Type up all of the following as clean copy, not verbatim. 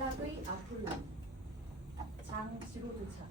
멜락의 아폴론, 장지로드차.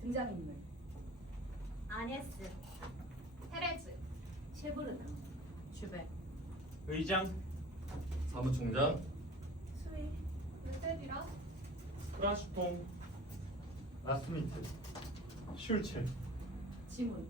등장인물 아네스, 테레즈, 셰브르크, 슈베, 의장, 사무총장, 스위, 르세비라, 프라슈통, 라스미트, 슐체. 지문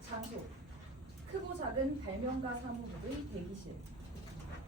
장소 크고 작은 발명가 사무국의 대기실.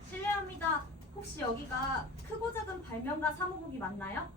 실례합니다. 혹시 여기가 크고 작은 발명가 사무국이 맞나요?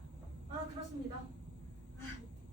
아, 그렇습니다.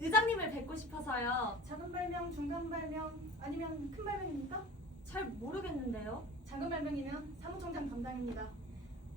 의장님을 뵙고 싶어서요. 작은 발명, 중간 발명, 아니면 큰 발명입니까? 잘 모르겠는데요. 작은 발명이면 사무총장 담당입니다.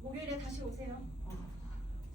목요일에 다시 오세요.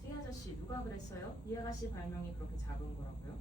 이 아저씨 누가 그랬어요? 이 아가씨 발명이 그렇게 작은 거라고요?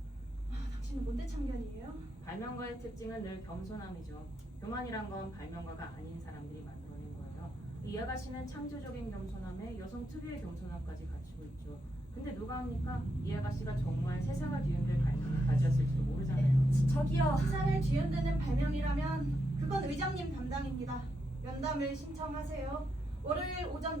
당신은 뭔데 참견이에요? 발명가의 특징은 늘 겸손함이죠. 교만이란 건 발명가가 아닌 사람들이 만들어낸 거예요. 이 아가씨는 창조적인 겸손함에 여성 특유의 겸손함까지 갖추고 있죠. 근데 누가 합니까? 이 아가씨가 정말 세상을 뒤흔들 발명을 가졌을지도 모르잖아요. 저기요. 세상을 뒤흔드는 발명이라면 그건 의장님 담당입니다. 면담을 신청하세요. 월요일 오전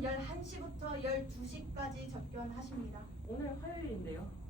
11시부터 12시까지 접견하십니다. 오늘 화요일인데요.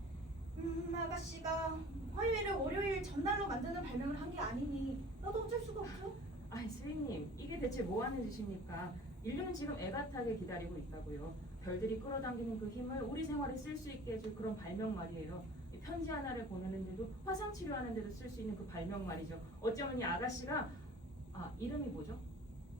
아가씨가 화요일을 월요일 전날로 만드는 발명을 한 게 아니니 나도 어쩔 수가 없죠. 아이 스윗님, 이게 대체 뭐 하는 짓입니까? 인류는 지금 애가타게 기다리고 있다고요. 별들이 끌어당기는 그 힘을 우리 생활에 쓸 수 있게 해줄 그런 발명 말이에요. 이 편지 하나를 보내는데도 화상 치료하는데도 쓸 수 있는 그 발명 말이죠. 어쩌면 이 아가씨가 이름이 뭐죠?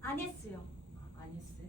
아네스요. 아니스.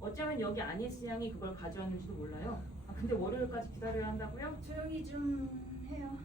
어쩌면 여기 아니스 양이 그걸 가져왔는지도 몰라요. 근데 월요일까지 기다려야 한다고요? 조용히 좀 해요.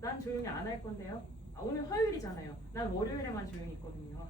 난 조용히 안 할 건데요. 오늘 화요일이잖아요. 난 월요일에만 조용히 있거든요.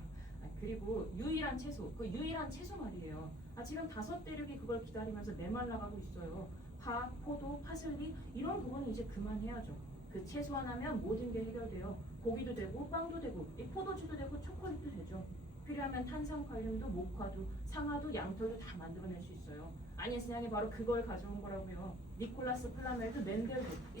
그리고 유일한 채소, 그 유일한 채소 말이에요. 지금 5대륙이 그걸 기다리면서 메말라가고 있어요. 파, 포도, 파슬리 이런 부분은 이제 그만해야죠. 그 채소 하나면 모든 게 해결돼요. 고기도 되고 빵도 되고 이 포도주도 되고 초콜릿도 되죠. 필요하면 탄산칼륨도 모카도 상아도 양털도 다 만들어낼 수 있어요. 아니스 양이 바로 그걸 가져온 거라고요. 니콜라스 플라멜도 멘델도 이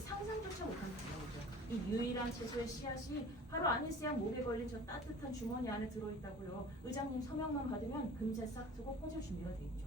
상상조차 못한 발명이죠. 이 유일한 채소의 씨앗이 바로 아니스 양 목에 걸린 저 따뜻한 주머니 안에 들어있다고요. 의장님 서명만 받으면 금세 싹 트고 꽂을 준비가 돼 있죠.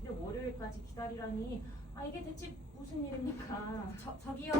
근데 월요일까지 기다리라니 이게 대체 무슨 일입니까? 저기요.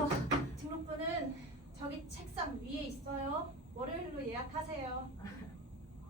등록부는 저기 책상 위에 있어요. 월요일로 예약하세요.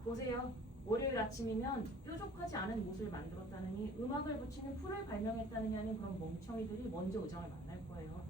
보세요. 월요일 아침이면 뾰족하지 않은 못을 만들었다느니 음악을 붙이는 풀을 발명했다느니 하는 그런 멍청이들이 먼저 의장을 만날 거예요.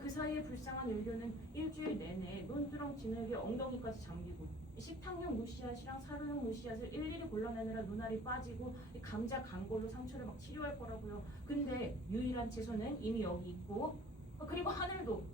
그 사이에 불쌍한 인류는 일주일 내내 눈두렁 지늘게 엉덩이까지 잠기고 식탁용 무씨앗이랑 사료용 무씨앗을 일일이 골라내느라 눈알이 빠지고 감자 간걸로 상처를 막 치료할 거라고요. 근데 유일한 채소는 이미 여기 있고 그리고 하늘도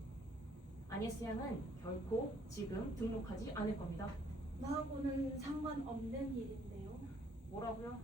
아네스 양은 결코 지금 등록하지 않을 겁니다. 나하고는 상관없는 일인데요. 뭐라고요?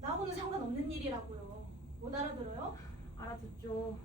나하고는 상관없는 일이라고요. 못 알아들어요? 알아듣죠.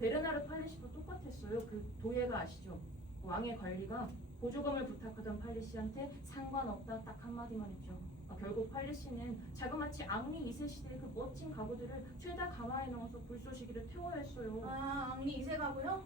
베르나르 팔리시도 똑같았어요. 그 도예가 아시죠? 왕의 관리가 보조금을 부탁하던 팔리시한테 상관없다 딱 한마디만 했죠. 결국 팔리시는 자그마치 앙리 2세 시대의 그 멋진 가구들을 죄다 가마에 넣어서 불쏘시개를 태워야 했어요. 앙리 2세 가고요?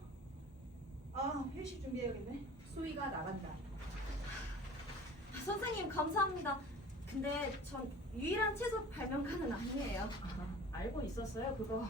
회식 준비해야겠네. 수위가 나간다. 선생님 감사합니다. 근데 전 유일한 채소 발명가는 아니에요. 알고 있었어요. 그거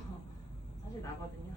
사실 나거든요.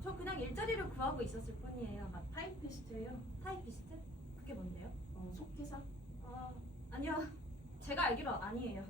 저 그냥 일자리를 구하고 있었을 뿐이에요. 타이피스트예요. 타이피스트? 그게 뭔데요? 속기사. 아니요. 제가 알기로 아니에요.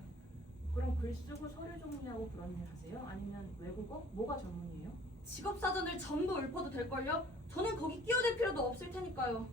그럼 글 쓰고 서류 정리하고 그런 일 하세요? 아니면 외국어? 뭐가 전문이에요? 직업사전을 전부 읊어도 될걸요? 저는 거기 끼어들 필요도 없을 테니까요.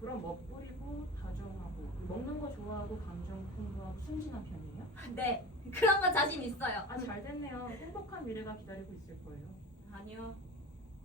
그럼 멋부리고 다정하고 먹는 거 좋아하고 감정 풍부하고 순진한 편이에요? 네, 그런 건 자신 있어요. 잘 됐네요. 행복한 미래가 기다리고 있을 거예요. 아니요.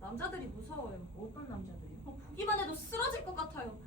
남자들이 무서워요. 어떤 남자들이요? 보기만 해도 쓰러질 것 같아요.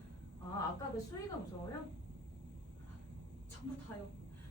아까 그 수위가 무서워요? 전부 다요.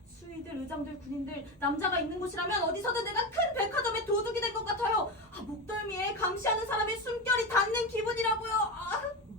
수위들, 의장들, 군인들, 남자가 있는 곳이라면 어디서든 내가 큰 백화점의 도둑이 될 것 같아요. 목덜미에 감시하는 사람의 숨결이 닿는 기분이라고요.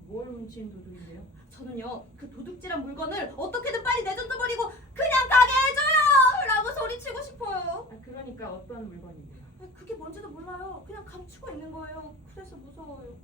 뭘 훔친 도둑인데요? 저는요, 그 도둑질한 물건을 어떻게든 빨리 내던져버리고 그냥 가게 해줘요! 라고 소리치고 싶어요. 그러니까 어떤 물건인데요? 그게 뭔지도 몰라요. 그냥 감추고 있는 거예요. 그래서 무서워요.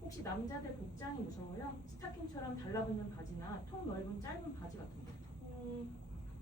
혹시 남자들 복장이 무서워요? 스타킹처럼 달라붙는 바지나 통 넓은 짧은 바지 같은 거.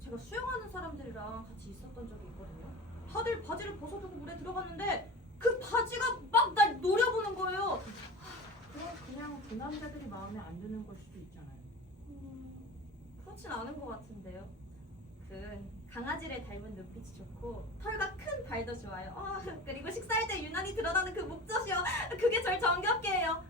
제가 수영하는 사람들이랑 같이 있었던 적이 있거든요. 다들 바지를 벗어두고 물에 들어갔는데 그 바지가 막 날 노려보는 거예요. 그럼 그냥 그 남자들이 마음에 안 드는 걸 수도 있잖아요. 그렇진 않은 것 같은데요. 그 강아지를 닮은 눈빛이 좋고 털과 큰 발도 좋아요. 그리고 식사할 때 유난히 드러나는 그 목젖이요. 그게 절 정겹게 해요.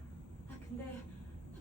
근데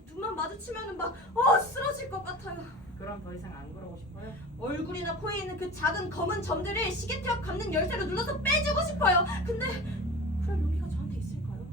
눈만 마주치면은 막 쓰러질 것 같아요. 그럼 더 이상 안 그러고 싶어요? 얼굴이나 코에 있는 그 작은 검은 점들을 시계태엽 감는 열쇠로 눌러서 빼주고 싶어요. 근데 그럴 용기가 저한테 있을까요?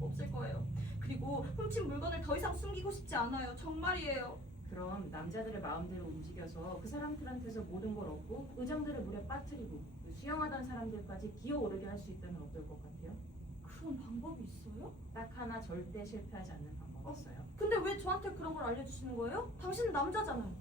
없을 거예요. 그리고 훔친 물건을 더 이상 숨기고 싶지 않아요. 정말이에요. 그럼 남자들의 마음대로 움직여서 그 사람들한테서 모든 걸 얻고 의장들을 물에 빠뜨리고 수영하던 사람들까지 기어오르게 할 수 있다면 어떨 것 같아요? 그런 방법이 있어요? 딱 하나 절대 실패하지 않는 방법이 있어요. 근데 왜 저한테 그런 걸 알려주시는 거예요? 당신은 남자잖아요.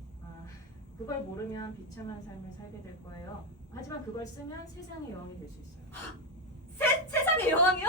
그걸 모르면 비참한 삶을 살게 될 거예요. 하지만 그걸 쓰면 세상의 여왕이 될 수 있어요. 세상의 여왕이요?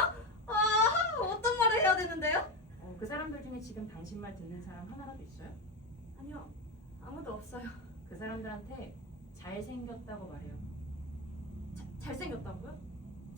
어떤 말을 해야 되는데요? 그 사람들 중에 지금 당신 말 듣는 사람 하나라도 있어요? 아니요, 아무도 없어요. 그 사람들한테 잘생겼다고 말해요. 잘생겼다고요?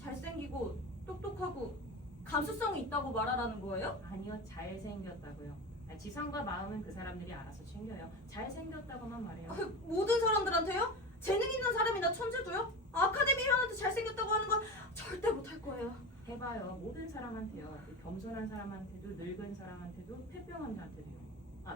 잘생기고 똑똑하고 감수성이 있다고 말하라는 거예요? 아니요, 잘생겼다고요. 지성과 마음은 그 사람들이 알아서 챙겨요. 잘생겼다고만 말해요. 모든 사람들한테요? 재능 있는 사람이나 천재도요? 아카데미 회원한테 잘생겼다고 하는 건 절대 못할 거예요. 해봐요. 모든 사람한테요. 겸손한 사람한테도 늙은 사람한테도 폐병 환자한테도요.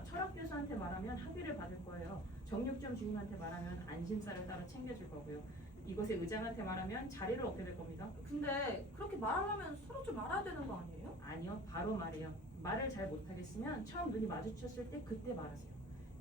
철학 교수한테 말하면 학위를 받을 거예요. 정육점 주인한테 말하면 안심살을 따로 챙겨줄 거고요. 이곳의 의장한테 말하면 자리를 얻게 될 겁니다. 근데 그렇게 말하려면 서로 좀 알아야 되는 거 아니에요? 아니요, 바로 말이에요. 말을 잘 못하겠으면 처음 눈이 마주쳤을 때 그때 말하세요.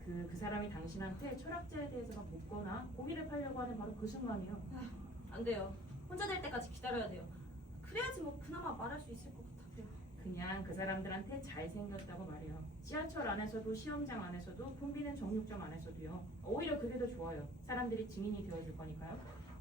그 사람이 당신한테 철학자에 대해서 묻거나 고기를 팔려고 하는 바로 그 순간이요. 안 돼요. 혼자 될 때까지 기다려야 돼요. 그래야지 뭐 그나마 말할 수 있을 것 같아요. 그냥 그 사람들한테 잘생겼다고 말해요. 지하철 안에서도 시험장 안에서도 붐비는 정육점 안에서도요. 오히려 그게 더 좋아요. 사람들이 증인이 되어줄 거니까요.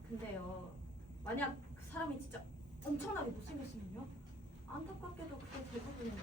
근데요, 만약 그 사람이 진짜 엄청나게 못생겼으면요? 안타깝게도 그게 대부분인데.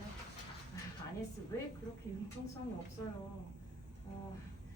아네스, 왜 그렇게 융통성이 없어요?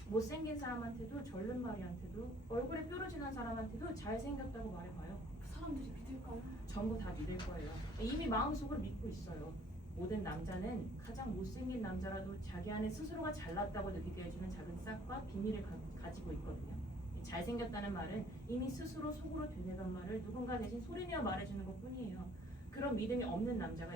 못생긴 사람한테도 절름마리한테도 얼굴에 뾰루지난 사람한테도 잘생겼다고 말해봐요. 그 사람들이 믿을까요? 전부 다 믿을 거예요. 이미 마음속으로 믿고 있어요. 모든 남자는 가장 못생긴 남자라도 자기 안에 스스로가 잘났다고 느끼게 해주는 작은 싹과 비밀을 가지고 있거든요. 잘생겼다는 말은 이미 스스로 속으로 되뇌던 말을 누군가 대신 소리내어 말해주는 것뿐이에요. 그런 믿음이 없는 남자가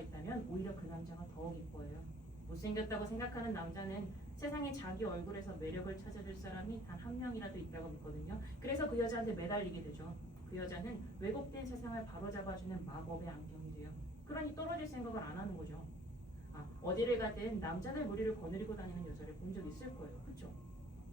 있다면 오히려 그 남자가 더욱 이뻐요. 못생겼다고 생각하는 남자는 세상에 자기 얼굴에서 매력을 찾아줄 사람이 단 한 명이라도 있다고 믿거든요. 그래서 그 여자한테 매달리게 되죠. 그 여자는 왜곡된 세상을 바로잡아주는 마법의 안경이 돼요. 그러니 떨어질 생각을 안 하는 거죠. 어디를 가든 남자들 머리를 거느리고 다니는 여자를 본 적 있을 거예요. 그렇죠?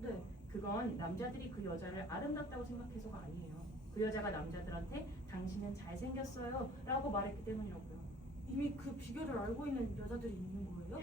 네. 그건 남자들이 그 여자를 아름답다고 생각해서가 아니에요. 그 여자가 남자들한테 당신은 잘생겼어요 라고 말했기 때문이라고요. 이미 그 비결을 알고 있는 여자들이 있는 거예요?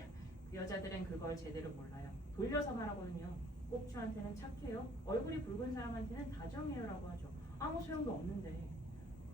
그 여자들은 그걸 제대로 몰라요. 돌려서 말하거든요. 꼽주한테는 착해요. 얼굴이 붉은 사람한테는 다정해요 라고 하죠. 아무 소용도 없는데.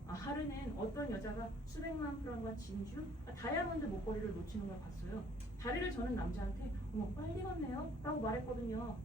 하루는 어떤 여자가 수백만 프랑과 진주, 다이아몬드 목걸이를 놓치는 걸 봤어요. 다리를 저는 남자한테 어머 빨리 갔네요 라고 말했거든요.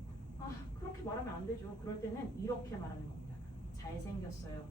그렇게 말하면 안 되죠. 그럴 때는 이렇게 말하는 겁니다. 잘생겼어요.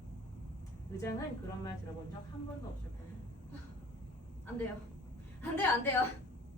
의장은 그런 말 들어본 적 한 번도 없을 거예요. 안 돼요. 안 돼요.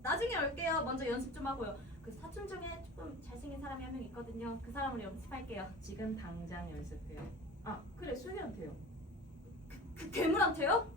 나중에 올게요. 먼저 연습 좀 하고요. 그 사촌 중에 조금 잘생긴 사람이 한 명 있거든요. 그 사람으로 연습할게요. 지금 당장 연습해요. 그래 수희한테요. 그 괴물한테요?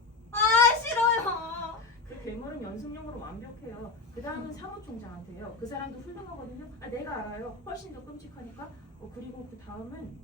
싫어요. 그 괴물은 연습용으로 완벽해요. 그 다음은 사무총장한테요. 그 사람도 훌륭하거든요. 내가 알아요. 훨씬 더 끔찍하니까. 그리고 그 다음은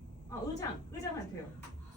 의장한테요.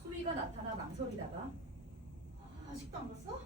수희가 나타나 망설이다가 아직도 안 갔어?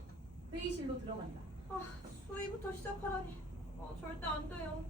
회의실로 들어간다. 수위부터 시작하라니. 절대 안 돼요.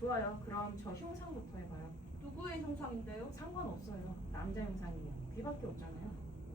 좋아요. 그럼 저 흉상부터 해봐요. 누구의 형상인데요? 상관없어요. 남자 흉상이에요. 귀밖에 없잖아요.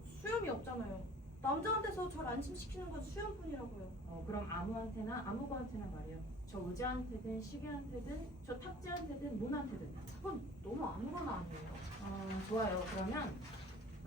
수염이 없잖아요. 남자한테서 절 안심시키는 건 수염뿐이라고요. 그럼 아무거한테나 말이에요. 저 의자한테든 시계한테든 저 탁자한테든 문한테든. 그건 너무 아무거나 아니에요. 좋아요. 그러면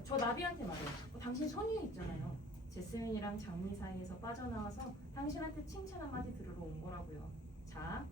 저 나비한테 말이에요. 당신 손 위에 있잖아요. 제스민이랑 장미 사이에서 빠져나와서 당신한테 칭찬 한마디 들으러 온 거라고요. 자,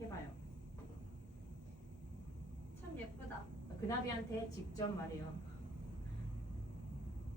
해봐요. 참 예쁘다. 그 나비한테 직접 말해요.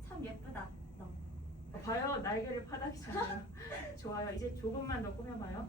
참 예쁘다. 너. 봐요, 날개를 파닥이잖아요. 좋아요. 이제 조금만 더 꾸며봐요.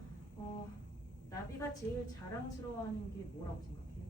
나비가 제일 자랑스러워하는 게 뭐라고 생각해요?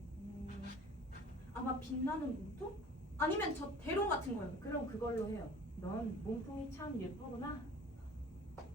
아마 빛나는 몸통? 아니면 저 대롱 같은 거요. 그럼 그걸로 해요. 넌 몸통이 참 예쁘구나.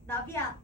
나비야,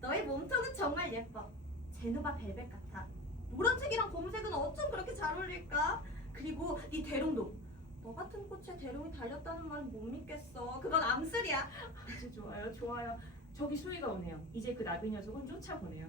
너의 몸통은 정말 예뻐. 제노바 벨벳 같아. 노란색이랑 검은색은 어쩜 그렇게 잘 어울릴까? 그리고 네 대롱도. 너 같은 꽃에 대롱이 달렸다는 말은 못 믿겠어. 그건 암술이야. 아주 좋아요, 좋아요. 저기 수위가 오네요. 이제 그 나비 녀석은 쫓아보네요.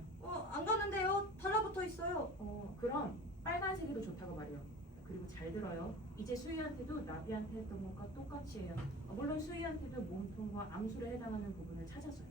안 가는데요. 달라붙어 있어요. 그럼 빨간색이 더 좋다고 말이요. 그리고 잘 들어요. 이제 수희한테도 나비한테 했던 것과 똑같이 해요. 물론 수희한테도 몸통과 암술에 해당하는 부분을 찾아서요.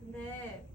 근데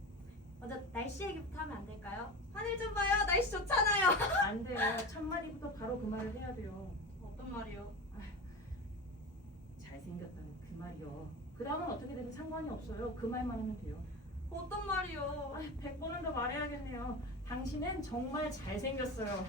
먼저 날씨 얘기부터 하면 안 될까요? 하늘 좀 봐요. 날씨 좋잖아요. 안 돼요. 첫 마디부터 바로 그 말을 해야 돼요. 어떤 말이요? 잘생겼다는 그 말이요. 그 다음은 어떻게 되든 상관이 없어요. 그 말만 하면 돼요. 어떤 말이요? 100번은 더 말해야겠네요. 당신은 정말 잘생겼어요.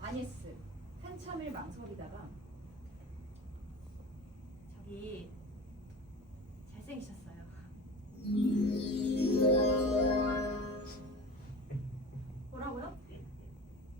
아니스, 한참을 망설이다가 저기 잘생기셨어요. 뭐라고요?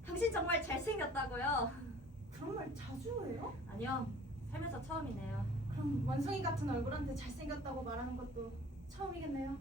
당신 정말 잘생겼다고요? 그런 말 자주 해요? 아니요, 살면서 처음이네요. 그럼 원숭이 같은 얼굴한테 잘생겼다고 말하는 것도 처음이겠네요.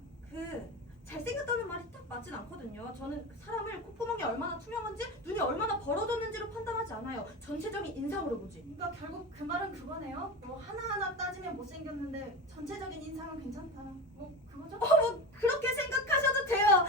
잘생겼다는 말이 딱 맞진 않거든요. 저는 그 사람을 콧구멍이 얼마나 투명한지, 눈이 얼마나 벌어졌는지로 판단하지 않아요. 전체적인 인상으로 보지. 그러니까 결국 그 말은 그거네요. 뭐 하나하나 따지면 못생겼는데 전체적인 인상은 괜찮다. 뭐 그거죠? 뭐 그렇게 생각하셔도 돼요.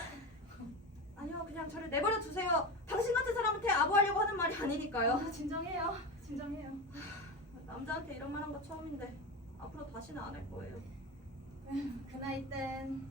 아니요, 그냥 저를 내버려 두세요. 당신 같은 사람한테 아부하려고 하는 말이 아니니까요. 진정해요. 진정해요. 남자한테 이런 말 한 거 처음인데 앞으로 다시는 안 할 거예요. 그 나이 땐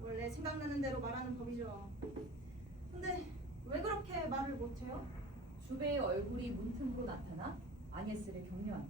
원래 생각나는 대로 말하는 법이죠. 근데 왜 그렇게 말을 못해요? 주베의 얼굴이 문틈으로 나타나 아니스를 격려한다.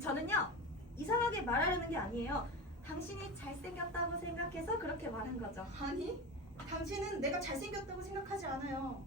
저는요, 이상하게 말하려는 게 아니에요. 당신이 잘생겼다고 생각해서 그렇게 말한 거죠. 아니, 당신은 내가 잘생겼다고 생각하지 않아요.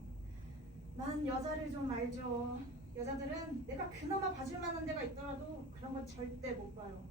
난 여자를 좀 알죠. 여자들은 내가 그나마 봐줄 만한 데가 있더라도 그런 건 절대 못 봐요.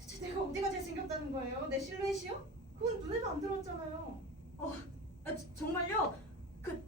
대체 내가 어디가 잘생겼다는 거예요? 내 실루엣이요? 그건 눈에도 안 들었잖아요. 정말요?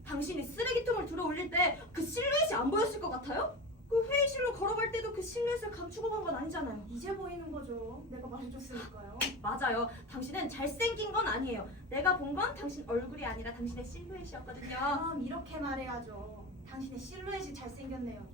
당신이 쓰레기통을 들어 올릴 때 그 실루엣이 안 보였을 것 같아요? 그 회의실로 걸어갈 때도 그 실루엣을 감추고 간 건 아니잖아요. 이제 보이는 거죠. 내가 말해줬으니까요. 맞아요. 당신은 잘생긴 건 아니에요. 내가 본 건 당신 얼굴이 아니라 당신의 실루엣이었거든요. 그럼 이렇게 말해야죠. 당신의 실루엣이 잘생겼네요.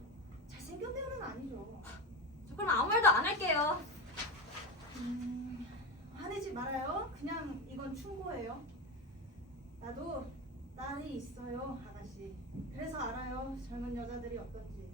잘생겼네요는 아니죠. 저 그럼 아무 말도 안 할게요. 화내지 말아요. 그냥 이건 충고예요. 나도 딸이 있어요, 아가씨. 그래서 알아요, 젊은 여자들이 어떤지.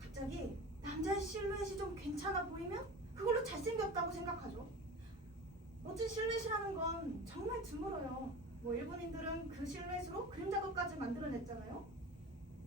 갑자기 남자의 실루엣이 좀 괜찮아 보이면 그걸로 잘생겼다고 생각하죠. 멋진 실루엣이라는 건 정말 드물어요. 뭐 일본인들은 그 실루엣으로 그림 작업까지 만들어냈잖아요.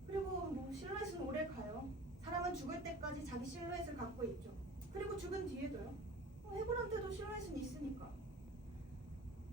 그리고 뭐 실루엣은 오래 가요. 사람은 죽을 때까지 자기 실루엣을 갖고 있죠. 그리고 죽은 뒤에도요. 해골한테도 실루엣은 있으니까.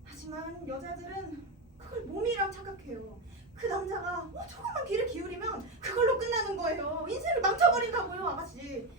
하지만 여자들은 그걸 몸이랑 착각해요. 그 남자가 조금만 귀를 기울이면 그걸로 끝나는 거예요. 인생을 망쳐버린다고요, 아가씨.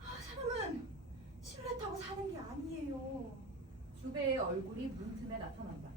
사람은 실루엣하고 사는 게 아니에요. 주베의 얼굴이 문틈에 나타난다.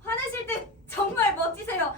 화내실 때 정말 멋지세요.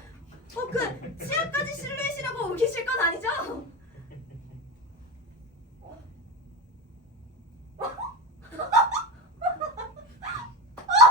치아까지 실루엣이라고 우기실 건 아니죠?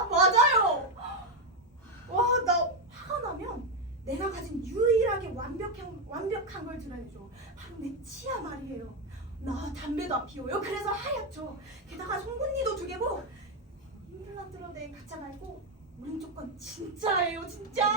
맞아요. 와, 나 화가 나면 내가 가진 유일하게 완벽한 걸 드러내죠. 바로 내 치아 말이에요. 나 담배도 안 피워요. 그래서 하얗죠. 게다가 송곳니도 2개고 임플란트로 된 가짜 말고 오른쪽 건 진짜예요, 진짜.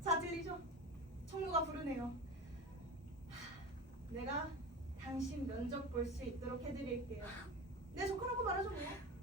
자, 들리죠? 총무가 부르네요. 내가 당신 면접 볼 수 있도록 해드릴게요. 네, 좋거라고 말하죠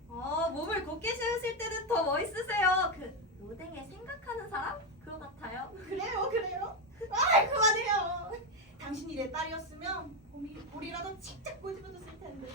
뭐. 몸을 곧게 세우실 때는 더 멋있으세요. 오뎅에 생각하는 사람? 그거 같아요. 그래요. 아, 그만해요. 당신이 내 딸이었으면 볼이라도 칙칙 꼬집어줬을 텐데.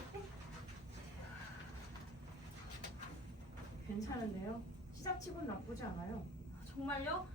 괜찮은데요? 시작치고는 나쁘지 않아요. 정말요?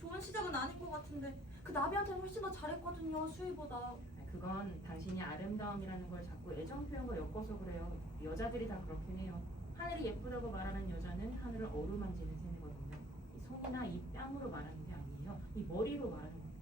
좋은 시작은 아닌 것 같은데 그 나비한테 훨씬 더 잘했거든요, 수희보다. 그건 당신이 아름다움이라는 걸 자꾸 애정 표현과 엮어서 그래요. 여자들이 다 그렇긴 해요. 하늘이 예쁘다고 말하는 여자는 하늘을 어루만지는 셈이거든요. 이 손이나 이 뺨으로 말하는 게 아니에요. 이 머리로 말하는 거예요.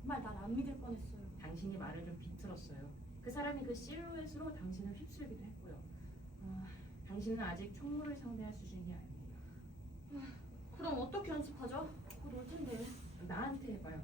정말 날 안 믿을 뻔했어요. 당신이 말을 좀 비틀었어요. 그 사람이 그 실루엣으로 당신을 휩쓸기도 했고요. 당신은 아직 총무를 상대할 수준이 아니에요. 그럼 어떻게 연습하죠? 곧 올 텐데. 나한테 해봐요.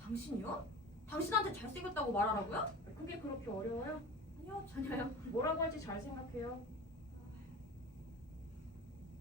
당신이요? 당신한테 잘생겼다고 말하라고요? 그게 그렇게 어려워요? 아니요, 전혀요. 뭐라고 할지 잘 생각해요.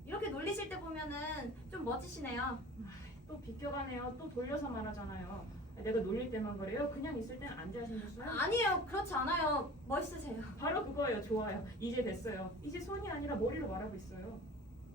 이렇게 놀리실 때 보면은 좀 멋지시네요. 또 비껴가네요. 또 돌려서 말하잖아요. 내가 놀릴 때만 그래요? 그냥 있을 땐 안 잘생겼어요? 아니에요, 그렇지 않아요. 멋있으세요. 바로 그거예요. 좋아요. 이제 됐어요. 이제 손이 아니라 머리로 말하고 있어요.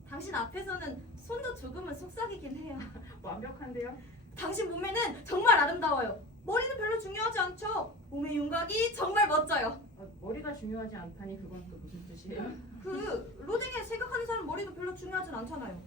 당신 앞에서는 손도 조금은 속삭이긴 해요. 완벽한데요? 당신 몸매는 정말 아름다워요. 머리는 별로 중요하지 않죠. 몸의 윤곽이 정말 멋져요. 머리가 중요하지 않다니 그건 또 무슨 뜻이에요? 그 로딩에 생각하는 사람 머리도 별로 중요하진 않잖아요.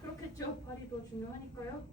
그렇겠죠. 발이 더 중요하니까요.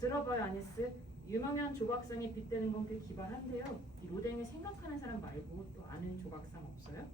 들어봐요, 아니스. 유명한 조각상이 빗대는 건 꽤 기발한데요. 이 로댕에 생각하는 사람 말고 또 아는 조각상 없어요?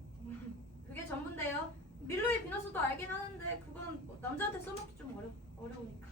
그게 전부인데요. 밀로의 비너스도 알긴 하는데 그건 뭐 남자한테 써먹기 좀 어려우니까.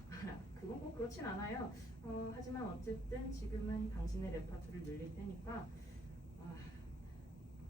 그건 꼭 그렇진 않아요. 하지만 어쨌든 지금은 당신의 레파토리를 늘릴 때니까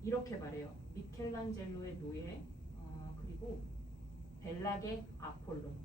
이렇게 말해요. 미켈란젤로의 노예, 그리고 벨락의 아폴론.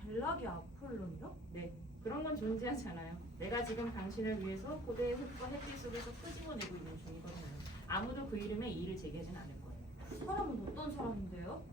벨락이 아폴론이요? 네, 그런 건 존재하지 않아요. 내가 지금 당신을 위해서 고대의 흙과 햇빛 속에서 끄집어내고 있는 중이거든요. 아무도 그 이름에 이의를 제기하진 않을 거예요. 그 사람은 어떤 사람인데요?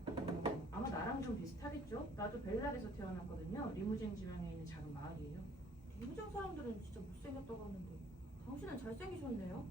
아마 나랑 좀 비슷하겠죠? 나도 벨락에서 태어났거든요. 리무쟁 지방에 있는 작은 마을이에요. 리무장 사람들은 진짜 못생겼다고 하는데 당신은 잘생기셨네요.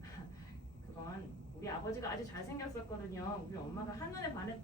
그건 우리 아버지가 아주 잘생겼었거든요. 우리 엄마가 한눈에 반해.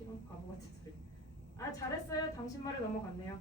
이런 바보 같은 소리. 잘했어요. 당신 말에 넘어갔네요.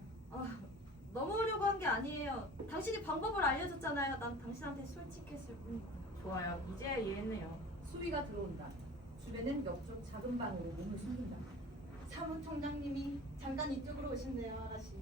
넘어오려고 한 게 아니에요. 당신이 방법을 알려줬잖아요. 난 당신한테 솔직했을 뿐이에요. 좋아요. 이제야 이해했네요. 수위가 들어온다. 주변은 옆쪽 작은 방으로 몸을 숨긴다. 사무총장님이 잠깐 이쪽으로 오신대요, 아가씨.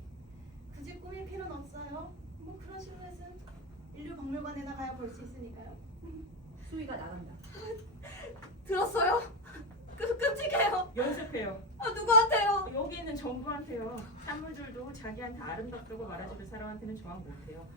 굳이 꾸밀 필요는 없어요. 뭐 그런 실루엣은 인류박물관에나 가야 볼 수 있으니까요. 수위가 나간다. 들었어요? 끔찍해요. 연습해요. 누구한테요? 여기 있는 정부한테요. 산물들도 자기한테 아름답다고 말해주는 사람한테는 저항 못해요.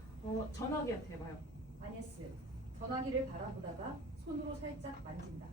전화기한테 해봐요. 아니스. 전화기를 바라보다가 손으로 살짝 만진다.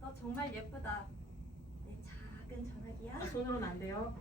너 정말 예쁘다. 내 작은 전화기야. 손으로는 안 돼요.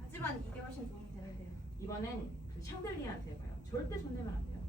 하지만 이게 훨씬 도움이 되는데요. 이번엔 그 샹들리에한테 해봐요. 절대 손 대면 안 돼요.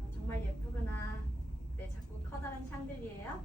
너 정말 예쁘구나. 내 작고 커다란 샹들리에야?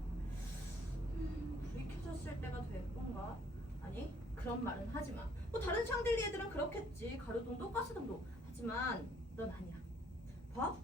불이 켜졌을 때가 더 예쁜가? 아니, 그런 말은 하지 마. 뭐 다른 샹들리에들은 그렇겠지. 가로등도 가스등도. 하지만 넌 아니야. 봐?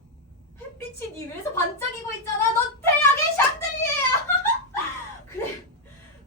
햇빛이 네 위에서 반짝이고 있잖아. 너 태양의 샹들리에야. 그래.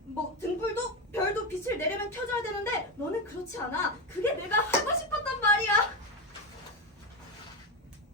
뭐 등불도 별도 빛을 내려면 켜져야 되는데 너는 그렇지 않아. 그게 내가 하고 싶었단 말이야.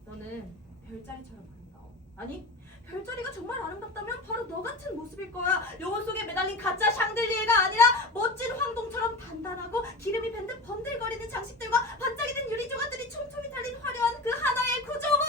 너는 별자리처럼 아름다워. 아니, 별자리가 정말 아름답다면 바로 너 같은 모습일 거야. 영혼 속에 매달린 가짜 샹들리에가 아니라 멋진 황동처럼 단단하고 기름이 밴듯 번들거리는 장식들과 반짝이는 유리 조각들이 촘촘히 달린 화려한 그 하나의 구조물.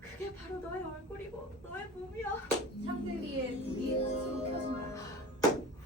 그게 바로 너의 얼굴이고 너의 몸이야. 샹들리에 불이 스스로 켜진다.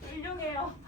훌륭해요.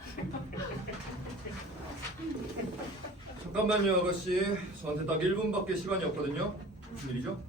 잠깐만요, 아가씨. 저한테 딱 1분밖에 시간이 없거든요. 무슨 일이죠?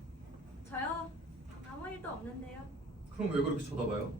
저요? 아무 일도 없는데요. 그럼 왜 그렇게 쳐다봐요?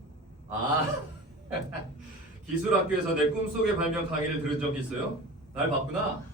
기술학교에서 내 꿈속의 발명 강의를 들은 적이 있어요? 날 봤구나.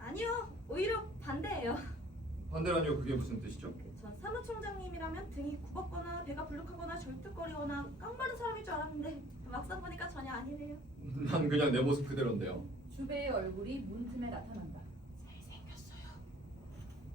아니요, 오히려 반대예요. 반대라니요, 그게 무슨 뜻이죠? 전 사무총장님이라면 등이 굽었거나 배가 불룩하거나 절뚝거리거나 깡마른 사람일 줄 알았는데 막상 보니까 전혀 아니네요. 난 그냥 내 모습 그대로인데요. 주배의 얼굴이 문틈에 나타난다.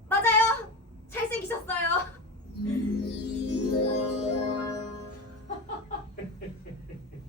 맞아요. 잘생기셨어요.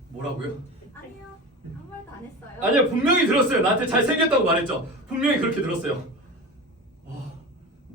뭐라고요? 아니요, 아무 말도 안 했어요. 아니요, 분명히 들었어요. 나한테 잘생겼다고 말했죠. 분명히 분명히 그렇게 들었어요.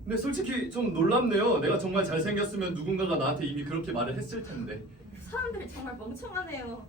근데 솔직히 좀 놀랍네요. 내가 정말 잘생겼으면 누군가가 나한테 이미 그렇게 말을 했을 텐데. 사람들이 정말 멍청하네요.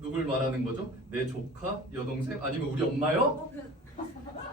누굴 말하는 거죠? 내 조카, 여동생, 아니면 우리 엄마요?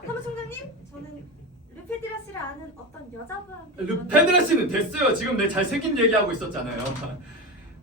사무총장님, 저는 르페디라 씨를 아는 어떤 여자분한테 르페드라 씨는 됐어요. 지금 내 잘생긴 얘기하고 있었잖아요.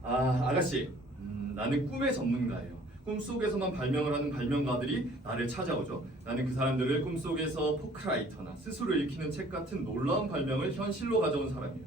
아가씨, 나는 꿈의 전문가예요. 꿈속에서만 발명을 하는 발명가들이 나를 찾아오죠. 나는 그 사람들을 꿈속에서 포크라이터나 스스로 읽히는 책 같은 놀라운 발명을 현실로 가져온 사람이에요.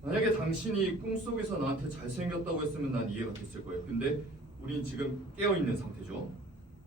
만약에 당신이 꿈속에서 나한테 잘생겼다고 했으면 난 이해가 됐을 거예요. 근데 우린 지금 깨어있는 상태죠.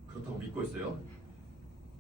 그렇다고 믿고 있어요.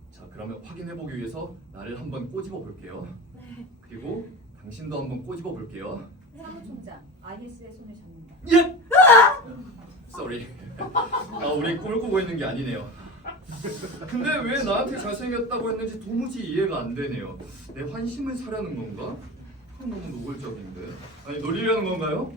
자, 그러면 확인해보기 위해서 나를 한번 꼬집어 볼게요. 그리고 당신도 한번 꼬집어 볼게요. 사무총장, IS의 손을 잡는다. 예! Sorry. 우리 꿈을 꾸고 있는 게 아니네요. 근데 왜 나한테 잘생겼다고 했는지 도무지 이해가 안 되네요. 내 환심을 사려는 건가? 그건 너무 노골적인데. 아니, 놀리려는 건가요?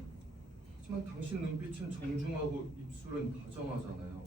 하지만 당신 눈빛은 정중하고 입술은 다정하잖아요.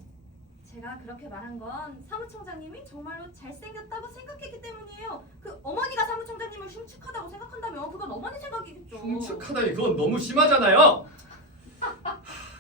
제가 그렇게 말한 건 사무총장님이 정말로 잘생겼다고 생각했기 때문이에요. 그 어머니가 사무총장님을 흉측하다고 생각한다면 그건 어머니 생각이겠죠. 흉측하다니 그건 너무 심하잖아요.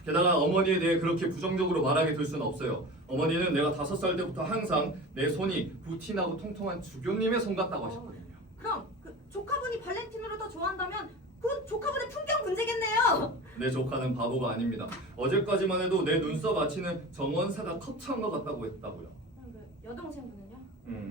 게다가 어머니에 대해 그렇게 부정적으로 말하게 될 수는 없어요. 어머니는 내가 5살 때부터 항상 내 손이 부티나고 통통한 주교님의 손 같다고 하셨거든요. 그럼 그 조카분이 발렌틴으로 더 좋아한다면 그건 조카분의 품격 문제겠네요. 내 조카는 바보가 아닙니다. 어제까지만 해도 내 눈썹 아치는 정원사가 컵차한 것 같다고 했다고요. 그 여동생분은요?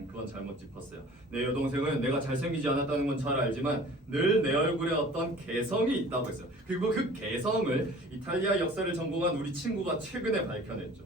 그건 잘못 짚었어요. 내 여동생은 내가 잘생기지 않았다는 건 잘 알지만 늘 내 얼굴에 어떤 개성이 있다고 했어요. 그리고 그 개성을 이탈리아 역사를 전공한 우리 친구가 최근에 밝혀냈죠.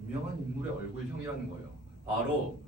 유명한 인물의 얼굴형이라는 거예요. 바로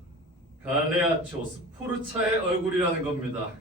갈레아초 스포르차의 얼굴이라는 겁니다.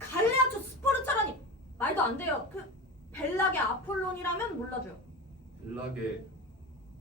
갈레아초 스포르차라니 말도 안 돼요. 그 벨락의 아폴론이라면 몰라줘요. 벨락의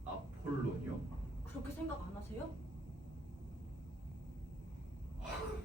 아폴론이요? 그렇게 생각 안 하세요?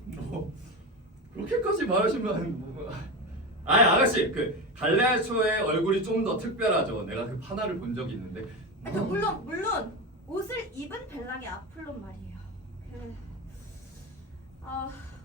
뭐 그렇게까지 말하시면 아가씨, 그 갈레아초의 얼굴이 좀 더 특별하죠. 내가 그 판화를 본 적이 있는데. 물론 옷을 입은 벨락의 아폴론 말이에요.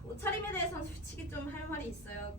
옷차림에 대해서는 솔직히 좀 할 말이 있어요.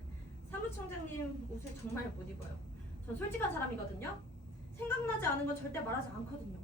사무총장님 옷을 정말 못 입어요. 전 솔직한 사람이거든요. 생각나지 않은 건 절대 말하지 않거든요.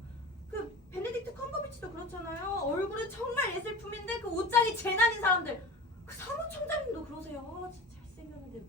그 베네딕트 컴버비치도 그렇잖아요. 얼굴은 정말 예술품인데 그 옷장이 재난인 사람들. 그 사무총장님도 그러세요. 진짜 잘생겼는데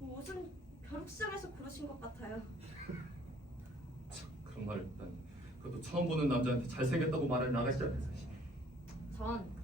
옷은 벼룩시장에서 고르신 것 같아요. 그런 말을 했다니. 그것도 처음 보는 남자한테 잘생겼다고 말하는 아가씨 앞에서. 전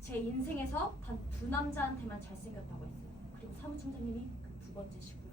제 인생에서 단 2 남자한테만 잘생겼다고 했어요. 그리고 사무총장님이 그 2번째시고요.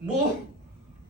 뭐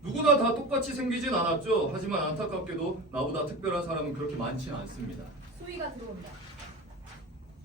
누구나 다 똑같이 생기진 않았죠. 하지만 안타깝게도 나보다 특별한 사람은 그렇게 많지 않습니다. 수위가 들어온다.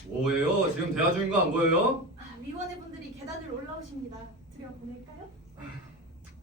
뭐예요? 지금 대화 중인 거 안 보여요? 위원회 분들이 계단을 올라오십니다. 들여보낼까요?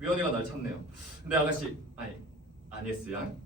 위원회가 날 찾네요. 근데 아가씨, 아니에스 양,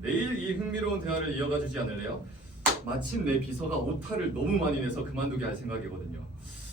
내일 이 흥미로운 대화를 이어가 주지 않을래요? 마침 내 비서가 오타를 너무 많이 내서 그만두게 할 생각이거든요.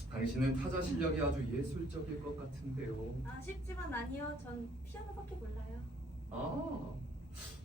당신은 타자 실력이 아주 예술적일 것 같은데요. 아쉽지만 아니요. 전 피아노밖에 몰라요.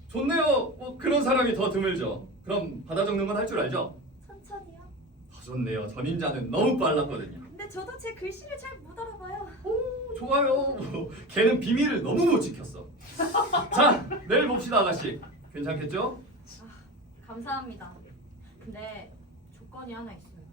좋네요. 뭐 그런 사람이 더 드물죠. 그럼 받아 적는 건 할 줄 알죠? 천천히요. 더 좋네요. 전임자는 너무 빨랐거든요. 근데 저도 제 글씨를 잘 못 알아봐요. 오, 좋아요. 걔는 비밀을 너무 못 지켰어. 자, 내일 봅시다, 아가씨. 괜찮겠죠? 감사합니다. 근데 조건이 하나 있어요.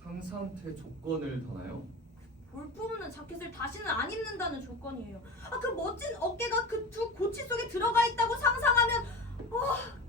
상사한테 조건을 더나요? 볼 부분은 자켓을 다시는 안 입는다는 조건이에요. 그 멋진 어깨가 그 2 고치 속에 들어가 있다고 상상하면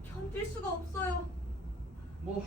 견딜 수가 없어요. 뭐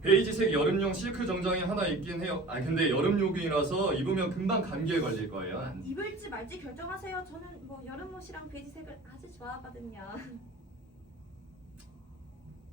베이지색 여름용 실크 정장이 하나 있긴 해요. 근데 여름용이라서 입으면 금방 감기에 걸릴 거예요. 입을지 말지 결정하세요. 저는 뭐 여름옷이랑 베이지색을 아주 좋아하거든요.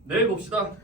내일 봅시다.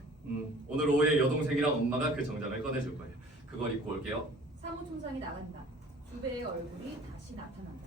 오늘 오후에 여동생이랑 엄마가 그 정장을 꺼내줄 거예요. 그걸 입고 올게요. 사무총장이 나간다. 주배의 얼굴이 다시 나타난다.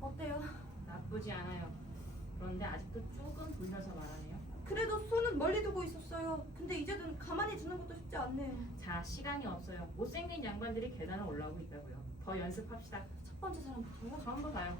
어때요? 나쁘지 않아요. 그런데 아직도 조금 돌려서 말하네요. 그래도 손은 멀리 두고 있었어요. 근데 이제는 가만히 두는 것도 쉽지 않네요. 자, 시간이 없어요. 못생긴 양반들이 계단을 올라오고 있다고요. 더 연습합시다. 첫 번째 사람부터요? 처음부터 봐요.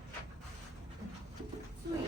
수위,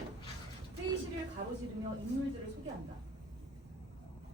회의실을 가로지르며 인물들을 소개한다.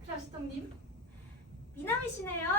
크라시통님, 미남이시네요.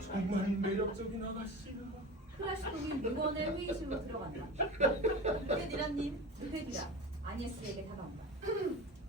정말 매력적인 아가씨야. 크라시통이 뮤건의 회의실로 들어간다. 루페디라님. 루페디라 아니에스에게 다가온다.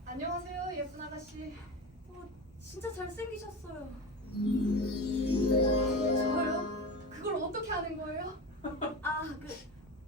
안녕하세요, 예쁜 아가씨. 진짜 잘생기셨어요. 저요? 그걸 어떻게 아는 거예요?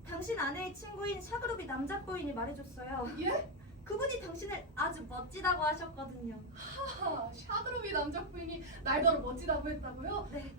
당신 아내의 친구인 샤그룹이 남자 부인이 말해줬어요. 예? 그분이 당신을 아주 멋지다고 하셨거든요. 하하, 샤그룹이 남자 부인이 날더러 멋지다고 했다고요? 네.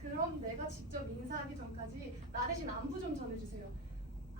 그럼 내가 직접 인사하기 전까지 나 대신 안부 좀 전해주세요.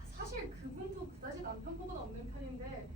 사실 그분도 그다지 남편복은 없는 편인데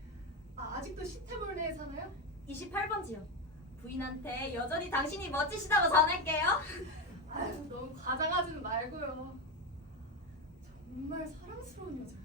아직도 시태볼 내에 사나요? 28번지요. 부인한테 여전히 당신이 멋지시다고 전할게요. 아유, 너무 과장하지는 말고요. 정말 사랑스러운 여자요.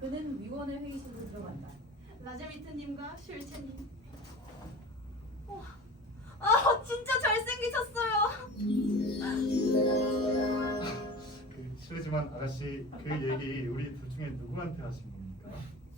그는 위원회 회의실로 들어간다. 라제미트님과 슐체님. 진짜 잘생기셨어요. 실례지만 아가씨 그 얘기 우리 둘 중에 누구한테 하신 겁니까?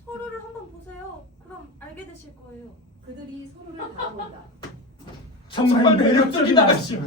서로를 한번 보세요. 그럼 알게 되실 거예요. 그들이 서로를 바라본다. 정말 매력적인 아가씨.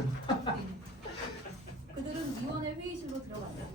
그들은 위원회 회의실로 들어간다.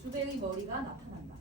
주배의 머리가 나타난다.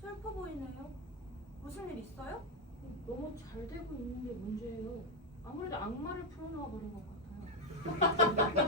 슬퍼 보이네요. 무슨 일 있어요? 너무 잘 되고 있는 게 문제예요. 아무래도 악마를 풀어놓아 버린 것 같아요.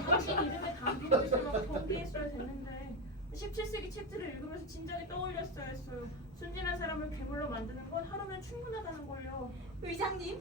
당신 이름에 담긴 글씨로 경계했어야 됐는데 17세기 책들을 읽으면서 진작에 떠올렸어야 했어요. 순진한 사람을 괴물로 만드는 건 하루면 충분하다는 걸요. 의장님.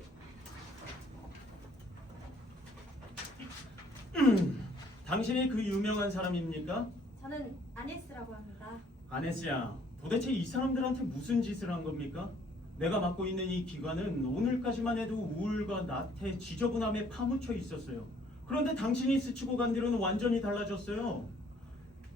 당신이 그 유명한 사람입니까? 저는 아네스라고 합니다. 아네스야, 도대체 이 사람들한테 무슨 짓을 한 겁니까? 내가 맡고 있는 이 기관은 오늘까지만 해도 우울과 나태, 지저분함에 파묻혀 있었어요. 그런데 당신이 스치고 간 뒤로는 완전히 달라졌어요.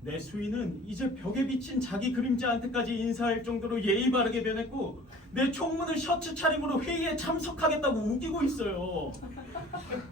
내 수인은 이제 벽에 비친 자기 그림자한테까지 인사할 정도로 예의 바르게 변했고 내 총무는 셔츠 차림으로 회의에 참석하겠다고 우기고 있어요.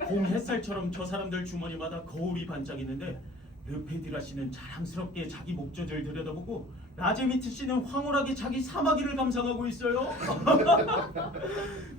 봄 햇살처럼 저 사람들 주머니마다 거울이 반짝이는데 르페디라 씨는 자랑스럽게 자기 목젖을 들여다보고 라제미트 씨는 황홀하게 자기 사마귀를 감상하고 있어요.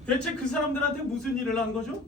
대체 그 사람들한테 무슨 일을 한 거죠?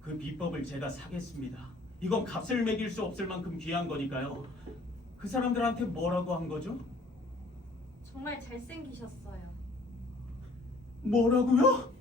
그 비법을 제가 사겠습니다. 이건 값을 매길 수 없을 만큼 귀한 거니까요. 그 사람들한테 뭐라고 한 거죠? 정말 잘생기셨어요. 뭐라고요?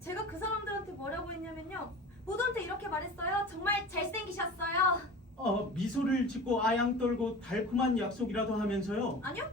제가 그 사람들한테 뭐라고 했냐면요. 모두한테 이렇게 말했어요. 정말 잘생기셨어요. 미소를 짓고 아양 떨고 달콤한 약속이라도 하면서요. 아니요.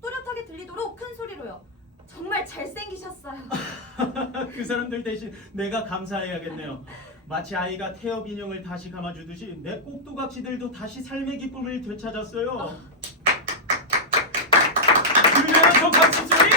또렷하게 들리도록 큰 소리로요. 정말 잘생기셨어요. 그 사람들 대신 내가 감사해야겠네요. 마치 아이가 태엽 인형을 다시 감아주듯이 내 꼭두각시들도 다시 삶의 기쁨을 되찾았어요. 들려요 저 박수 소리?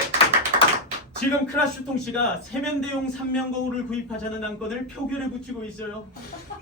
지금 크라슈통 씨가 세면대용 3면 거울을 구입하자는 안건을 표결에 붙이고 있어요.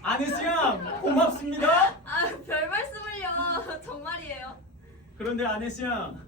아네스 양 고맙습니다. 별 말씀을요. 정말이에요. 그런데 아네스 양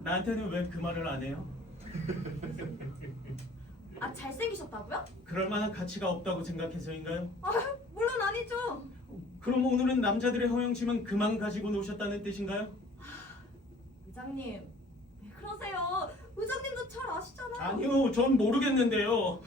나한테는 왜 그 말을 안 해요? 잘생기셨다고요? 그럴 만한 가치가 없다고 생각해서인가요? 물론 아니죠. 그럼 오늘은 남자들의 허영심은 그만 가지고 노셨다는 뜻인가요? 의장님, 왜 그러세요? 의장님도 잘 아시잖아요. 아니요, 전 모르겠는데요.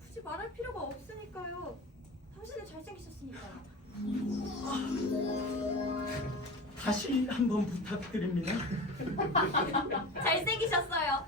굳이 말할 필요가 없으니까요. 당신은 잘생기셨으니까요. 다시 한번 부탁드립니다. 잘생기셨어요.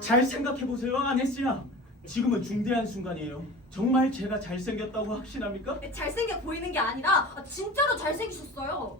잘 생각해 보세요, 아네스 양. 지금은 중대한 순간이에요. 정말 제가 잘생겼다고 확신합니까? 잘생겨 보이는 게 아니라 진짜로 잘생기셨어요.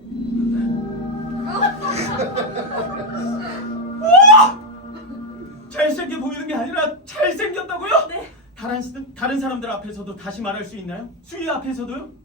잘생겨 보이는 게 아니라 잘생겼다고요? 네. 다른 사람들 앞에서도 다시 말할 수 있나요? 수희 앞에서도요?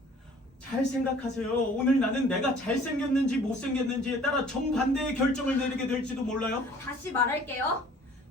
잘 생각하세요. 오늘 나는 내가 잘생겼는지 못생겼는지에 따라 정반대의 결정을 내리게 될지도 몰라요. 다시 말할게요.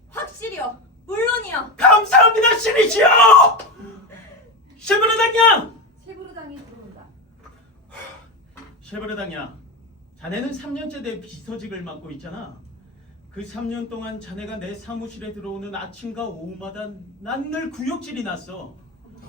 확실히요. 물론이요. 감사합니다, 신이시여! 쉐브르당양! 쉐브르당이 들어온다. 쉐브르당양, 자네는 3년째 내 비서직을 맡고 있잖아. 그 3년 동안 자네가 내 사무실에 들어오는 아침과 오후마다 난 늘 구역질이 났어.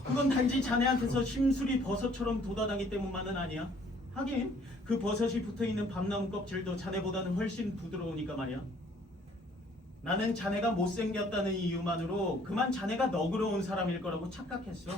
그건 단지 자네한테서 심술이 버섯처럼 돋아나기 때문만은 아니야. 하긴 그 버섯이 붙어있는 밤나무 껍질도 자네보다는 훨씬 부드러우니까 말이야. 나는 자네가 못생겼다는 이유만으로 그만 자네가 너그러운 사람일 거라고 착각했어.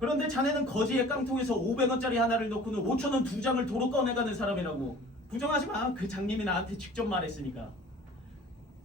그런데 자네는 거지의 깡통에서 500원짜리 하나를 넣고는 5,000원 2장을 도로 꺼내가는 사람이라고. 부정하지 마. 그 장님이 나한테 직접 말했으니까.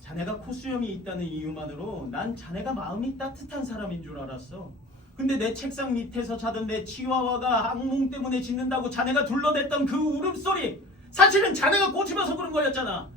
자네가 코수염이 있다는 이유만으로 난 자네가 마음이 따뜻한 사람인 줄 알았어. 근데 내 책상 밑에서 자던 내 치와와가 악몽 때문에 짖는다고 자네가 둘러댔던 그 울음소리, 사실은 자네가 꼬집어서 그런 거였잖아.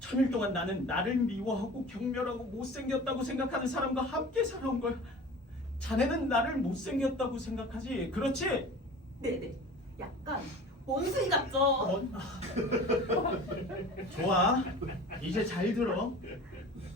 1000일 동안 나는 나를 미워하고 경멸하고 못생겼다고 생각하는 사람과 함께 살아온 거야. 자네는 나를 못생겼다고 생각하지, 그렇지? 네네. 약간 원숭이 같죠? 좋아. 이제 잘 들어.